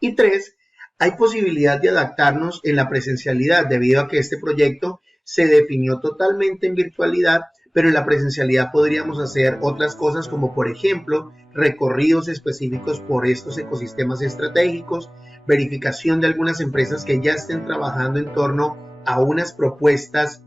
Y 3. Hay posibilidad de adaptarnos en la presencialidad debido a que este proyecto se definió totalmente en virtualidad, pero en la presencialidad podríamos hacer otras cosas como por ejemplo recorridos específicos por estos ecosistemas estratégicos, verificación de algunas empresas que ya estén trabajando en torno a unas propuestas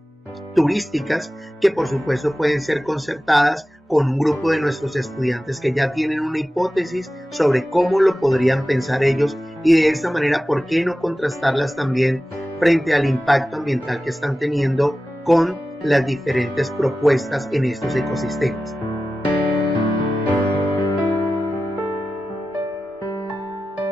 turísticas que por supuesto pueden ser concertadas con un grupo de nuestros estudiantes que ya tienen una hipótesis sobre cómo lo podrían pensar ellos y de esta manera, ¿por qué no contrastarlas también frente al impacto ambiental que están teniendo con las diferentes propuestas en estos ecosistemas?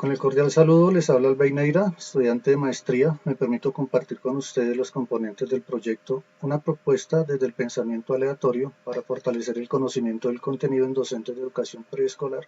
Con el cordial saludo les habla Albein Neira, estudiante de maestría. Me permito compartir con ustedes los componentes del proyecto, una propuesta desde el pensamiento aleatorio para fortalecer el conocimiento del contenido en docentes de educación preescolar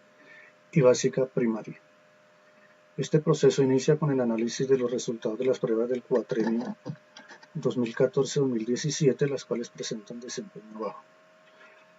y básica primaria. Este proceso inicia con el análisis de los resultados de las pruebas del cuatrenio 2014-2017, las cuales presentan desempeño bajo.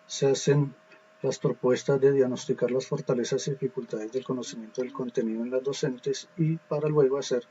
Se hacen las propuestas de diagnosticar las fortalezas y dificultades del conocimiento del contenido en las docentes y para luego hacer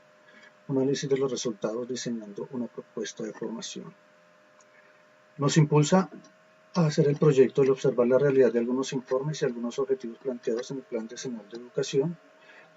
un análisis de los resultados diseñando una propuesta de formación. Nos impulsa a hacer el proyecto el observar la realidad de algunos informes y algunos objetivos planteados en el Plan Decenal de Educación,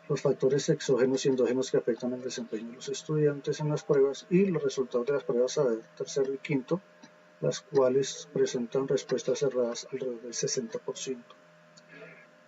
los factores exógenos y endógenos que afectan el desempeño de los estudiantes en las pruebas y los resultados de las pruebas saber tercero y quinto, las cuales presentan respuestas cerradas alrededor del 60%.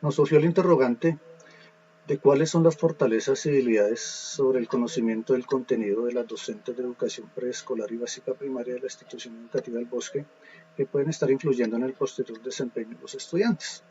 Nos surgió el interrogante de cuáles son las fortalezas y debilidades sobre el conocimiento del contenido de las docentes de educación preescolar y básica primaria de la institución educativa del Bosque que pueden estar influyendo en el posterior desempeño de los estudiantes.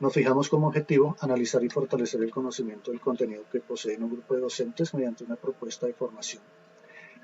Nos fijamos como objetivo analizar y fortalecer el conocimiento del contenido que poseen un grupo de docentes mediante una propuesta de formación,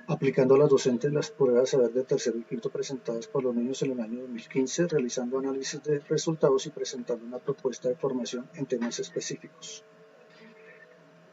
aplicando a las docentes las pruebas saber de tercero y quinto presentadas por los niños en el año 2015, realizando análisis de resultados y presentando una propuesta de formación en temas específicos.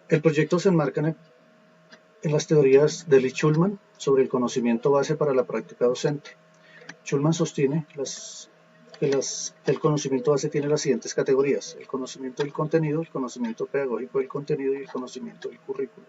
El proyecto se enmarca en las teorías de Lee Schulman sobre el conocimiento base para la práctica docente. Schulman sostiene que el conocimiento base tiene las siguientes categorías: el conocimiento del contenido, el conocimiento pedagógico del contenido y el conocimiento del currículo.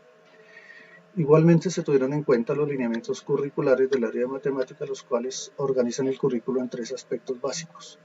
Igualmente se tuvieron en cuenta los lineamientos curriculares del área de matemáticas, los cuales organizan el currículo en tres aspectos básicos: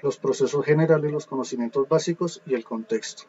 los procesos generales, los conocimientos básicos y el contexto.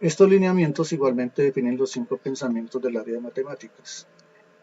Estos lineamientos igualmente definen los 5 pensamientos del área de matemáticas: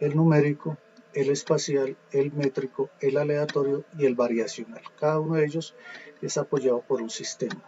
el numérico, el espacial, el métrico, el aleatorio y el variacional. Cada uno de ellos es apoyado por un sistema.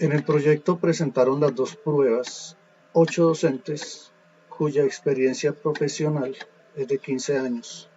En el proyecto presentaron las 2 pruebas 8 docentes cuya experiencia profesional es de 15 años.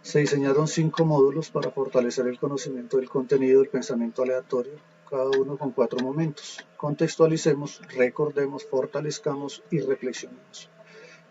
Se diseñaron 5 módulos para fortalecer el conocimiento del contenido del pensamiento aleatorio, cada uno con 4 momentos. Contextualicemos, recordemos, fortalezcamos y reflexionemos.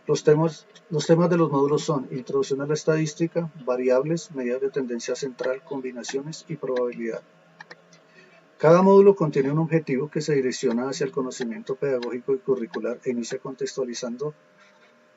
Los temas de los módulos son introducción a la estadística, variables, medidas de tendencia central, combinaciones y probabilidad. Cada módulo contiene un objetivo que se direcciona hacia el conocimiento pedagógico y curricular e inicia contextualizando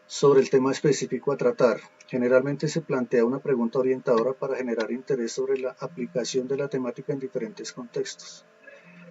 sobre el tema específico a tratar. Generalmente se plantea una pregunta orientadora para generar interés sobre la aplicación de la temática en diferentes contextos.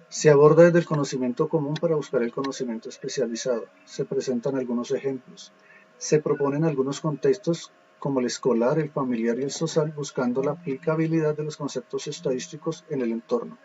Se aborda desde el conocimiento común para buscar el conocimiento especializado. Se presentan algunos ejemplos. Se proponen algunos contextos como el escolar, el familiar y el social, buscando la aplicabilidad de los conceptos estadísticos en el entorno.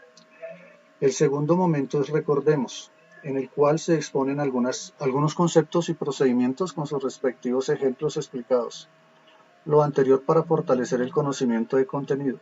El segundo momento es recordemos, en el cual se exponen algunos conceptos y procedimientos con sus respectivos ejemplos explicados. Lo anterior para fortalecer el conocimiento de contenido.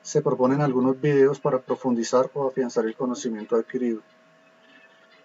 Se proponen algunos videos para profundizar o afianzar el conocimiento adquirido.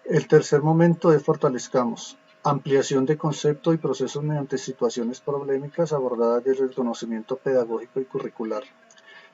El tercer momento es fortalezcamos, ampliación de concepto y procesos mediante situaciones problemáticas abordadas desde el conocimiento pedagógico y curricular.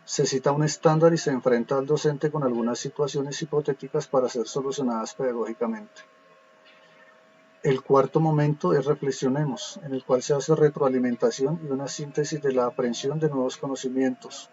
Se cita un estándar y se enfrenta al docente con algunas situaciones hipotéticas para ser solucionadas pedagógicamente. El cuarto momento es reflexionemos, en el cual se hace retroalimentación y una síntesis de la aprehensión de nuevos conocimientos.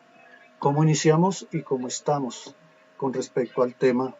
¿Cómo iniciamos y cómo estamos con respecto al tema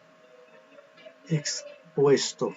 expuesto?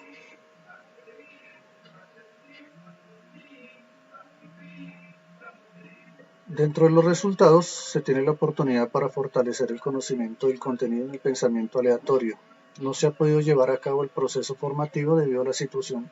Dentro de los resultados se tiene la oportunidad para fortalecer el conocimiento del contenido en el pensamiento aleatorio. No se ha podido llevar a cabo el proceso formativo debido a la situación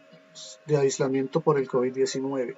de aislamiento por el COVID-19.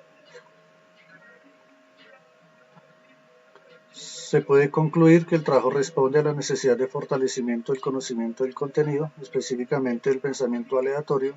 Se puede concluir que el trabajo responde a la necesidad de fortalecimiento del conocimiento del contenido, específicamente del pensamiento aleatorio,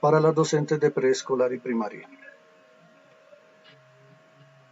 para las docentes de preescolar y primaria.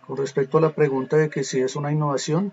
Con respecto a la pregunta de que si es una innovación,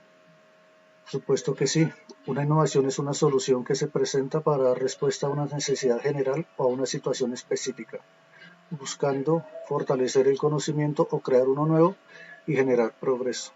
por supuesto que sí. Una innovación es una solución que se presenta para dar respuesta a una necesidad general o a una situación específica, buscando fortalecer el conocimiento o crear uno nuevo y generar progreso.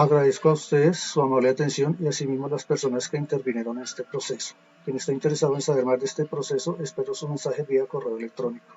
Agradezco a ustedes su amable atención y asimismo a las personas que intervinieron en este proceso. Quien está interesado en saber más de este proceso, espero su mensaje vía correo electrónico.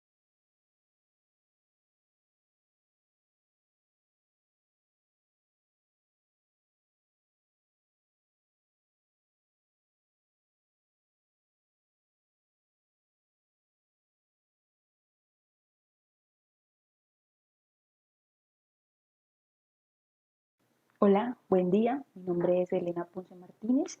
Hola, buen día. Mi nombre es Elena Ponce Martínez.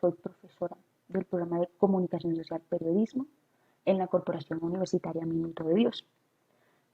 Soy profesora del programa de Comunicación Social Periodismo en la Corporación Universitaria Minuto de Dios.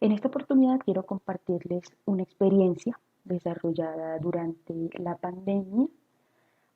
En esta oportunidad quiero compartirles una experiencia desarrollada durante la pandemia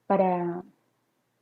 para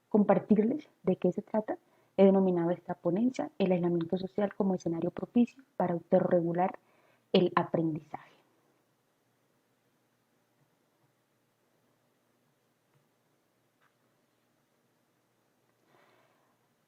compartirles de qué se trata. He denominado esta ponencia el aislamiento social como escenario propicio para autorregular el aprendizaje.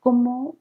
Como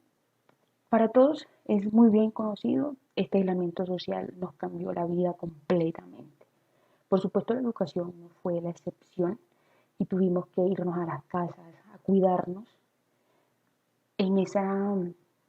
para todos es muy bien conocido, este aislamiento social nos cambió la vida completamente. Por supuesto, la educación no fue la excepción y tuvimos que irnos a las casas a cuidarnos. En esa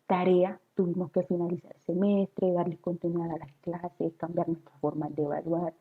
tarea tuvimos que finalizar el semestre, darle continuidad a las clases, cambiar nuestra forma de evaluar,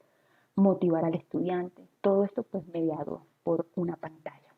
motivar al estudiante. Todo esto pues mediado por una pantalla.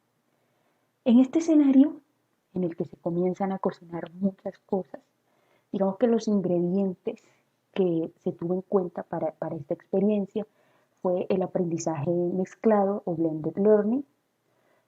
En este escenario en el que se comienzan a cocinar muchas cosas, digamos que los ingredientes que se tuvo en cuenta para esta experiencia fue el aprendizaje mezclado o blended learning,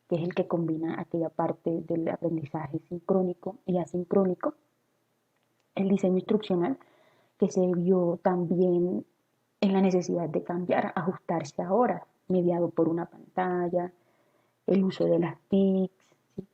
que es el que combina aquella parte del aprendizaje sincrónico y asincrónico, el diseño instruccional, que se vio también en la necesidad de cambiar, ajustarse ahora, mediado por una pantalla, el uso de las TICs,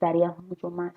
tareas mucho más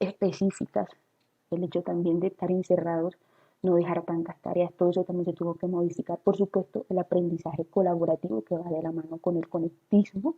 específicas, el hecho también de estar encerrados, no dejar tantas tareas, todo eso también se tuvo que modificar. Por supuesto, el aprendizaje colaborativo que va de la mano con el conectismo,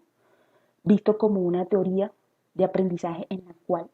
visto como una teoría de aprendizaje en la cual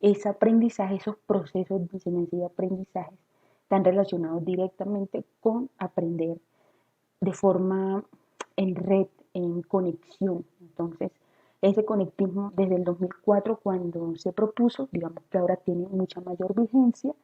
ese aprendizaje, esos procesos de enseñanza y aprendizaje están relacionados directamente con aprender de forma en red, en conexión. Entonces, ese conectismo desde el 2004 cuando se propuso, digamos que ahora tiene mucha mayor vigencia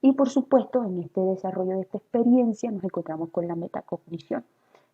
y por supuesto en este desarrollo de esta experiencia nos encontramos con la metacognición,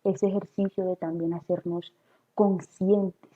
ese ejercicio de también hacernos conscientes,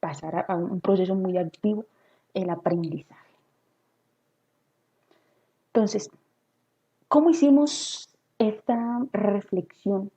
pasar a un proceso muy activo, el aprendizaje. Entonces, ¿cómo hicimos esta reflexión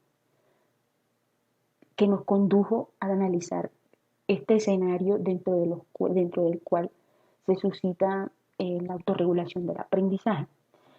que nos condujo a analizar este escenario dentro del cual se suscita la autorregulación del aprendizaje?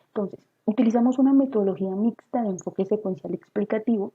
Entonces, utilizamos una metodología mixta de enfoque secuencial explicativo,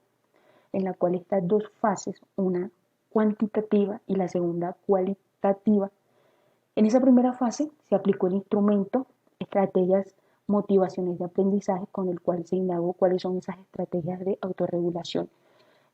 en la cual estas dos fases, una cuantitativa y la segunda cualitativa. En esa primera fase se aplicó el instrumento, estrategias, motivaciones de aprendizaje, con el cual se indagó cuáles son esas estrategias de autorregulación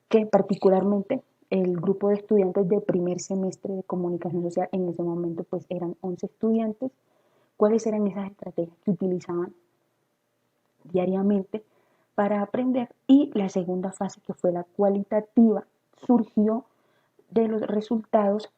que particularmente el grupo de estudiantes de primer semestre de comunicación social, en ese momento pues eran 11 estudiantes, cuáles eran esas estrategias que utilizaban diariamente para aprender, y la segunda fase, que fue la cualitativa, surgió de los resultados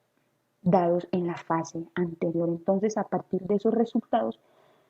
dados en la fase anterior. Entonces, a partir de esos resultados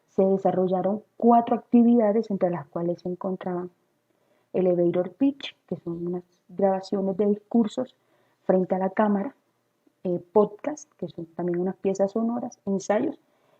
se desarrollaron 4 actividades, entre las cuales se encontraban elevator pitch, que son unas grabaciones de discursos frente a la cámara, podcast, que son también unas piezas sonoras, ensayos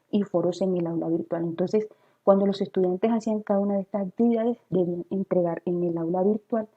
y foros en el aula virtual. Entonces, cuando los estudiantes hacían cada una de estas actividades, debían entregar en el aula virtual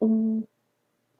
un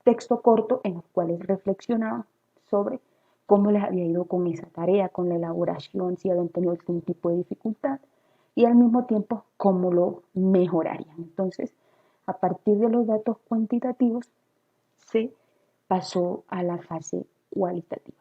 texto corto en los cuales reflexionaban sobre cómo les había ido con esa tarea, con la elaboración, si habían tenido algún tipo de dificultad y al mismo tiempo cómo lo mejorarían. Entonces, a partir de los datos cuantitativos se pasó a la fase cualitativa.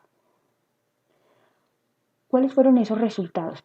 ¿Cuáles fueron esos resultados?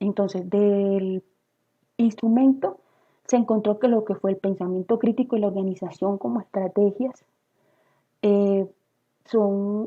Entonces, del instrumento se encontró que lo que fue el pensamiento crítico y la organización como estrategias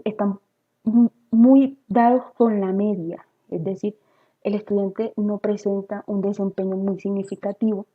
están muy dados con la media, es decir, el estudiante no presenta un desempeño muy significativo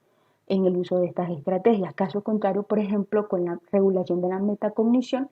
en el uso de estas estrategias. Caso contrario, por ejemplo, con la regulación de la metacognición,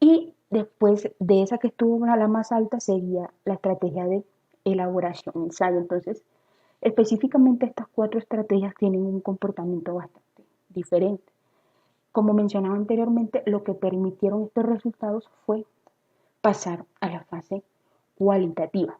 y después de esa que estuvo a la más alta seguía la estrategia de elaboración, ensayo. Entonces, específicamente estas 4 estrategias tienen un comportamiento bastante diferente. Como mencionaba anteriormente, lo que permitieron estos resultados fue pasar a la fase cualitativa.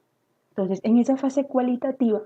Entonces, en esa fase cualitativa,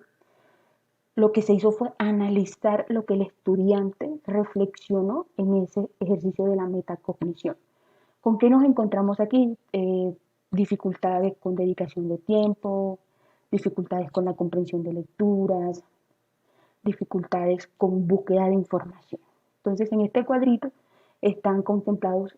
lo que se hizo fue analizar lo que el estudiante reflexionó en ese ejercicio de la metacognición. ¿Con qué nos encontramos aquí? Dificultades con dedicación de tiempo, dificultades con la comprensión de lecturas, dificultades con búsqueda de información. Entonces, en este cuadrito están contemplados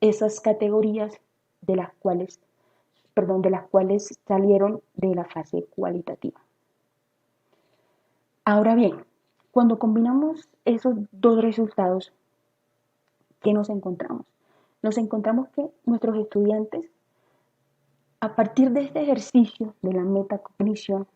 esas categorías de las cuales salieron de la fase cualitativa. Ahora bien, cuando combinamos esos 2 resultados, ¿qué nos encontramos? Nos encontramos que nuestros estudiantes A partir de este ejercicio de la metacognición,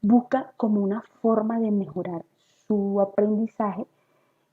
busca como una forma de mejorar su aprendizaje,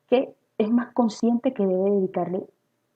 que es más consciente que debe dedicarle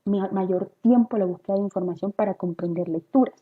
mayor tiempo a la búsqueda de información para comprender lecturas.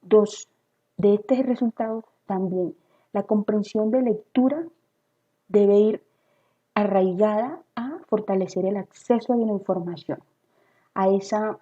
2. De este resultado también la comprensión de lectura debe ir arraigada a fortalecer el acceso a la información, a esa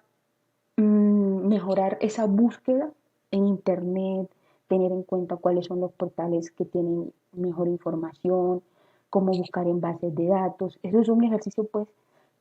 mejorar esa búsqueda en internet, tener en cuenta cuáles son los portales que tienen mejor información, cómo buscar en bases de datos. Eso es un ejercicio pues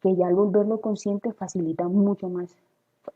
que ya al volverlo consciente facilita mucho más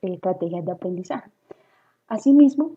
estrategias de aprendizaje. Asimismo,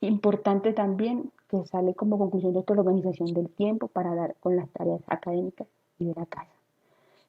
importante también que sale como conclusión de esto la organización del tiempo para dar con las tareas académicas y de la casa.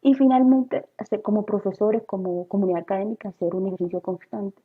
Y finalmente, como profesores, como comunidad académica, hacer un ejercicio constante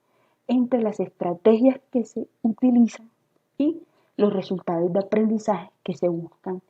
entre las estrategias que se utilizan y los resultados de aprendizaje que se buscan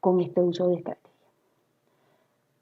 con este uso de estrategias.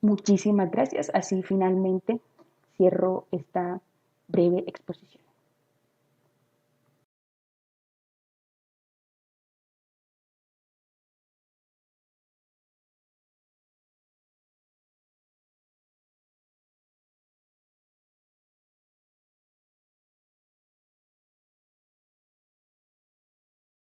Muchísimas gracias. Así finalmente cierro esta breve exposición.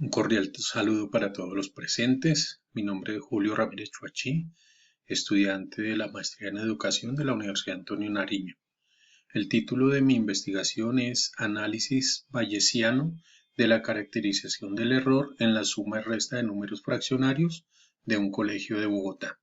Un cordial saludo para todos los presentes. Mi nombre es Julio Ramírez Chuachi, estudiante de la Maestría en Educación de la Universidad Antonio Nariño. El título de mi investigación es Análisis bayesiano de la caracterización del error en la suma y resta de números fraccionarios de un colegio de Bogotá.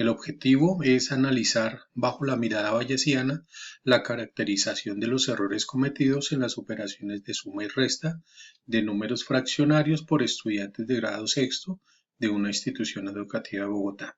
El objetivo es analizar bajo la mirada bayesiana la caracterización de los errores cometidos en las operaciones de suma y resta de números fraccionarios por estudiantes de grado sexto de una institución educativa de Bogotá.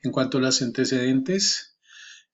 En cuanto a los antecedentes,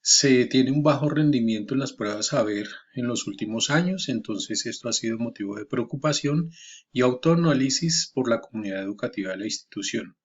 Se tiene un bajo rendimiento en las pruebas saber en los últimos años, entonces esto ha sido motivo de preocupación y autoanálisis por la comunidad educativa de la institución.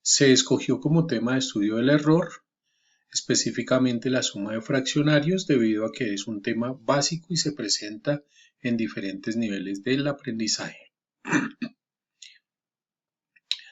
Se escogió como tema de estudio el error, específicamente la suma de fraccionarios, debido a que es un tema básico y se presenta en diferentes niveles del aprendizaje.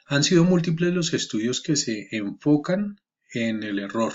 Han sido múltiples los estudios que se enfocan en el error.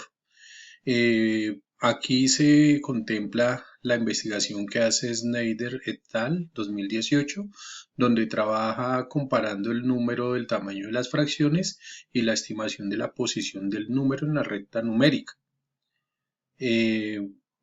Aquí se contempla la investigación que hace Snyder et al. 2018, donde trabaja comparando el número del tamaño de las fracciones y la estimación de la posición del número en la recta numérica,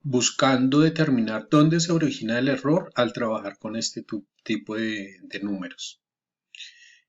buscando determinar dónde se origina el error al trabajar con este tipo de números.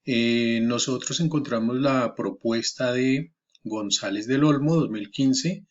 Nosotros encontramos la propuesta de González del Olmo 2015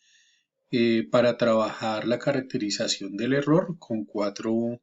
para trabajar la caracterización del error con 4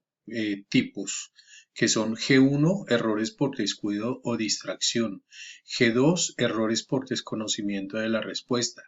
tipos, que son G1, errores por descuido o distracción, G2, errores por desconocimiento de la respuesta,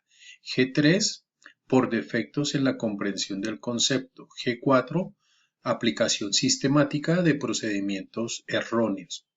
G3, por defectos en la comprensión del concepto, G4, aplicación sistemática de procedimientos erróneos.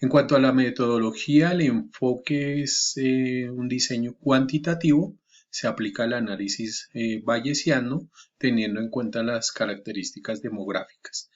En cuanto a la metodología, el enfoque es un diseño cuantitativo. Se aplica el análisis bayesiano teniendo en cuenta las características demográficas.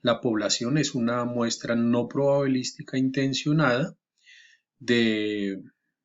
La población es una muestra no probabilística intencionada de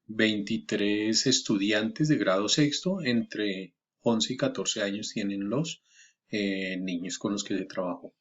23 estudiantes de grado sexto, entre 11 y 14 años tienen los niños con los que se trabajó.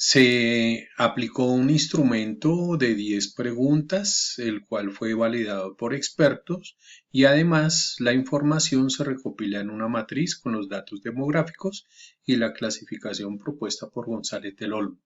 Se aplicó un instrumento de 10 preguntas, el cual fue validado por expertos, y además la información se recopila en una matriz con los datos demográficos y la clasificación propuesta por González del Olmo.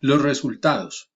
Los resultados.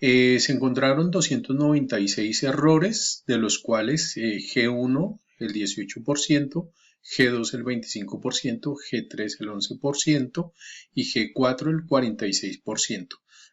Se encontraron 296 errores, de los cuales G1 el 18%, G2 el 25%, G3 el 11% y G4 el 46%.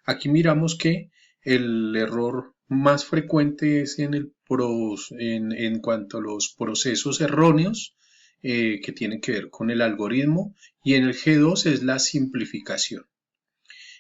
Aquí miramos que el error más frecuente es en cuanto a los procesos erróneos que tienen que ver con el algoritmo, y en el G2 es la simplificación.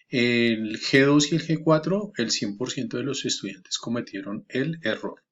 El G2 y el G4, el 100% de los estudiantes cometieron el error.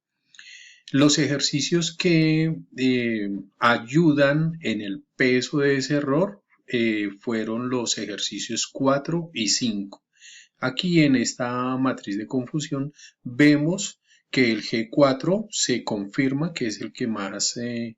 Los ejercicios que ayudan en el peso de ese error fueron los ejercicios 4 y 5. Aquí en esta matriz de confusión vemos que el G4 se confirma que es el que más, en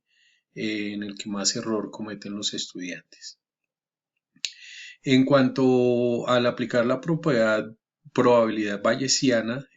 el que más error cometen los estudiantes. En cuanto al aplicar la probabilidad bayesiana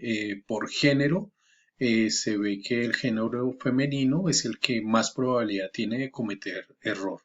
por género, se ve que el género femenino es el que más probabilidad tiene de cometer error.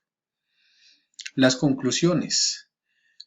Las conclusiones.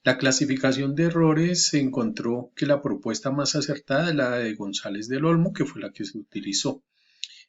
La clasificación de errores se encontró que la propuesta más acertada es la de González del Olmo, que fue la que se utilizó.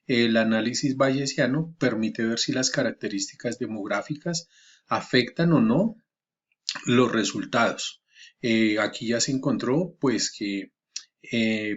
El análisis bayesiano permite ver si las características demográficas afectan o no los resultados. Aquí ya se encontró pues que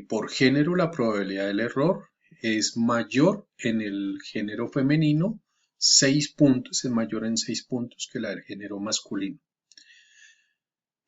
por género la probabilidad del error es mayor en el género femenino, 6 puntos, es mayor en 6 puntos que la del género masculino.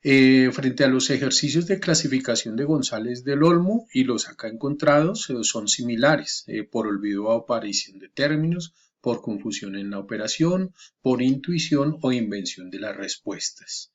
Frente a los ejercicios de clasificación de González del Olmo y los acá encontrados son similares, por olvido o aparición de términos, por confusión en la operación, por intuición o invención de las respuestas.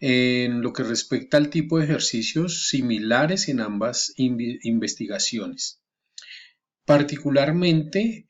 En lo que respecta al tipo de ejercicios similares en ambas investigaciones. Particularmente,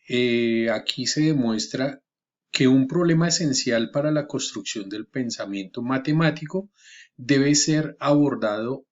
aquí se demuestra que un problema esencial para la construcción del pensamiento matemático debe ser abordado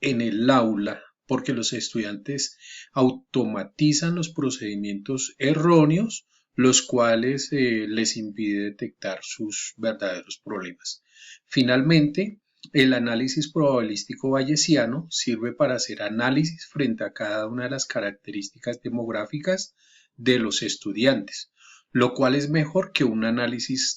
en el aula, porque los estudiantes automatizan los procedimientos erróneos, los cuales les impide detectar sus verdaderos problemas. Finalmente, el análisis probabilístico bayesiano sirve para hacer análisis frente a cada una de las características demográficas de los estudiantes, lo cual es mejor que un análisis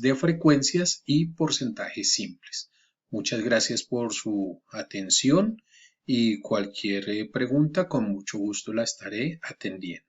de frecuencias y porcentajes simples. Muchas gracias por su atención y cualquier pregunta con mucho gusto la estaré atendiendo.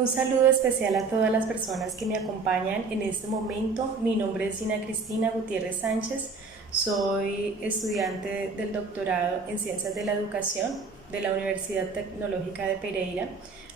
Un saludo especial a todas las personas que me acompañan en este momento. Mi nombre es Gina Cristina Gutiérrez Sánchez. Soy estudiante del doctorado en Ciencias de la Educación de la Universidad Tecnológica de Pereira.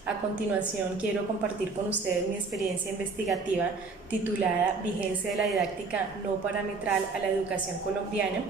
A continuación quiero compartir con ustedes mi experiencia investigativa titulada Vigencia de la didáctica no parametral a la educación colombiana,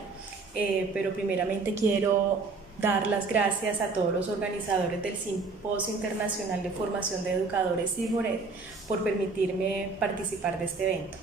pero primeramente quiero dar las gracias a todos los organizadores del Simposio Internacional de Formación de Educadores SIFORED por permitirme participar de este evento.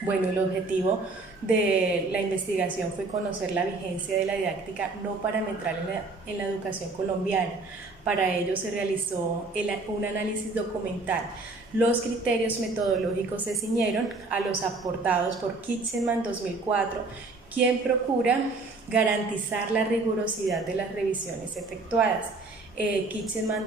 Bueno, el objetivo de la investigación fue conocer la vigencia de la didáctica no parametral en la educación colombiana. Para ello se realizó un análisis documental. Los criterios metodológicos se ciñeron a los aportados por Kitzelman 2004, quien procura garantizar la rigurosidad de las revisiones efectuadas. Kitzelman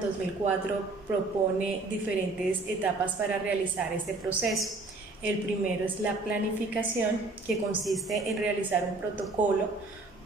2004 propone diferentes etapas para realizar este proceso. El primero es la planificación, que consiste en realizar un protocolo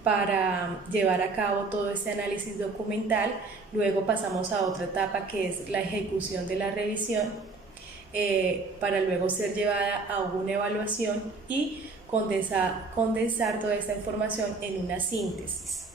para llevar a cabo todo este análisis documental. Luego pasamos a otra etapa, que es la ejecución de la revisión, para luego ser llevada a una evaluación y condensar toda esta información en una síntesis.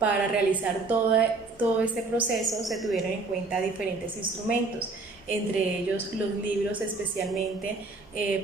Para realizar todo este proceso se tuvieron en cuenta diferentes instrumentos, entre ellos los libros, especialmente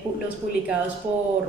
los publicados por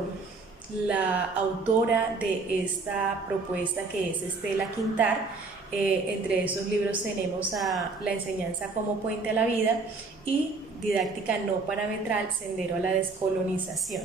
la autora de esta propuesta, que es Estela Quintar. Entre esos libros tenemos a La enseñanza como puente a la vida y Didáctica no parametral, sendero a la descolonización.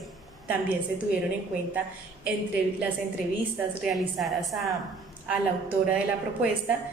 También se tuvieron en cuenta las entrevistas realizadas a la autora de la propuesta,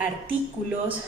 artículos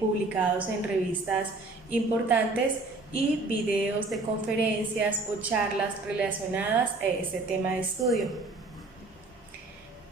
publicados en revistas importantes y videos de conferencias o charlas relacionadas a este tema de estudio.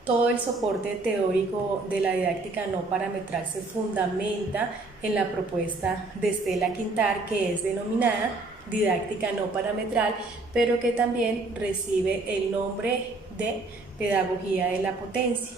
Todo el soporte teórico de la didáctica no parametral se fundamenta en la propuesta de Estela Quintar, que es denominada didáctica no parametral, pero que también recibe el nombre de pedagogía de la potencia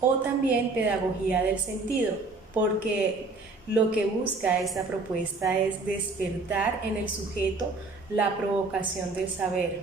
o también pedagogía del sentido, porque lo que busca esta propuesta es despertar en el sujeto la provocación del saber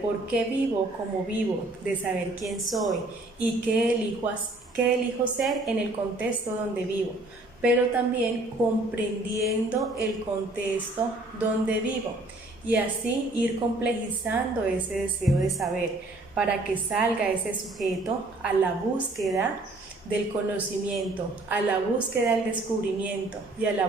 por qué vivo como vivo, de saber quién soy y qué elijo ser en el contexto donde vivo, pero también comprendiendo el contexto donde vivo y así ir complejizando ese deseo de saber para que salga ese sujeto a la búsqueda del conocimiento, a la búsqueda del descubrimiento y a la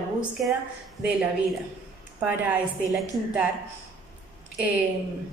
búsqueda de la vida. Para Estela Quintar, el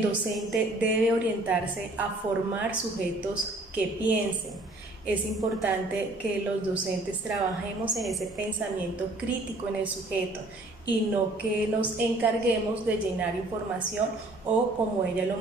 docente debe orientarse a formar sujetos que piensen. Es importante que los docentes trabajemos en ese pensamiento crítico en el sujeto y no que nos encarguemos de llenar información o, como ella lo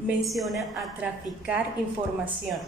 menciona, a traficar información.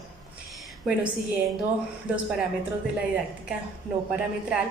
Bueno, siguiendo los parámetros de la didáctica no parametral,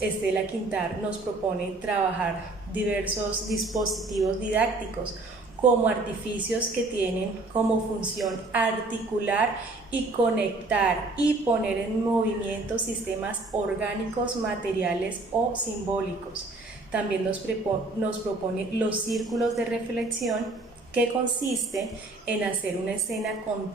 Estela Quintar nos propone trabajar diversos dispositivos didácticos como artificios que tienen como función articular y conectar y poner en movimiento sistemas orgánicos, materiales o simbólicos. También nos propone los círculos de reflexión, que consiste en hacer una escena con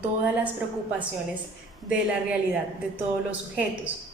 todas las preocupaciones de la realidad de todos los sujetos.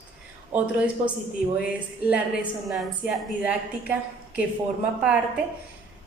Otro dispositivo es la resonancia didáctica, que forma parte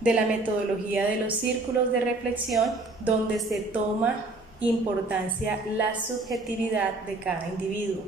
de la metodología de los círculos de reflexión, donde se toma importancia la subjetividad de cada individuo,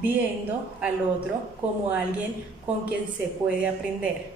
viendo al otro como alguien con quien se puede aprender.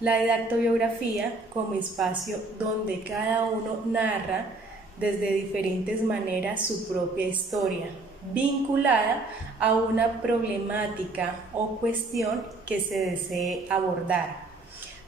La didactobiografía como espacio donde cada uno narra desde diferentes maneras su propia historia, vinculada a una problemática o cuestión que se desee abordar.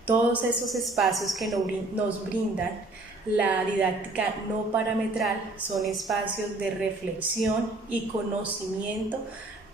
Todos esos espacios que nos brindan la didáctica no parametral son espacios de reflexión y conocimiento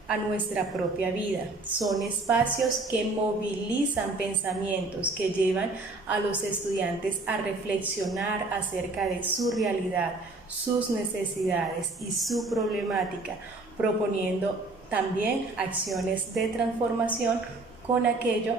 a nuestra propia vida. Son espacios que movilizan pensamientos, que llevan a los estudiantes a reflexionar acerca de su realidad, sus necesidades y su problemática, proponiendo también acciones de transformación con aquello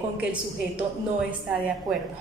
con que el sujeto no está de acuerdo.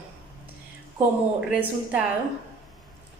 Como resultado,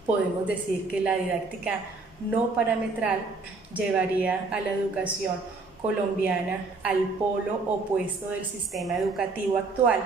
podemos decir que la didáctica no parametral llevaría a la educación colombiana al polo opuesto del sistema educativo actual.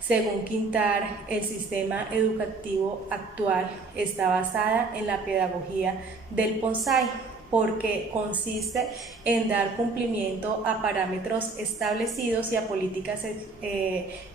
Según Quintar, el sistema educativo actual está basada en la pedagogía del PONSAI, porque consiste en dar cumplimiento a parámetros establecidos y a políticas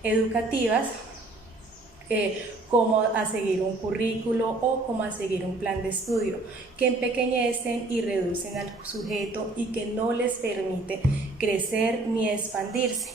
educativas, como a seguir un currículo o como a seguir un plan de estudio, que empequeñecen y reducen al sujeto y que no les permite crecer ni expandirse.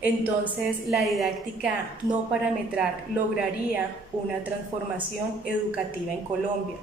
Entonces, la didáctica no parametral lograría una transformación educativa en Colombia,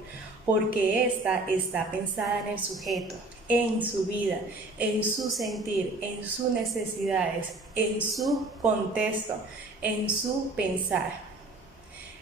porque esta está pensada en el sujeto, en su vida, en su sentir, en sus necesidades, en su contexto, en su pensar.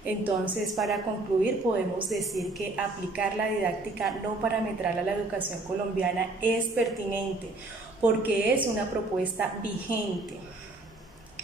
Entonces, para concluir, podemos decir que aplicar la didáctica no parametral a la educación colombiana es pertinente, porque es una propuesta vigente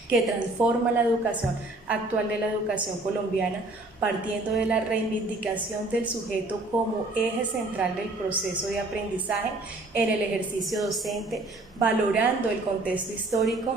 que transforma la educación actual de la educación colombiana, partiendo de la reivindicación del sujeto como eje central del proceso de aprendizaje en el ejercicio docente, valorando el contexto histórico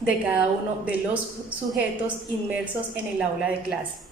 de cada uno de los sujetos inmersos en el aula de clase.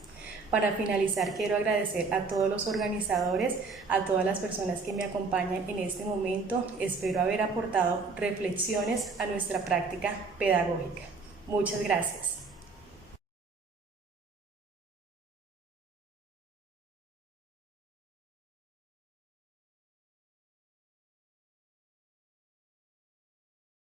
Para finalizar, quiero agradecer a todos los organizadores, a todas las personas que me acompañan en este momento. Espero haber aportado reflexiones a nuestra práctica pedagógica. Muchas gracias.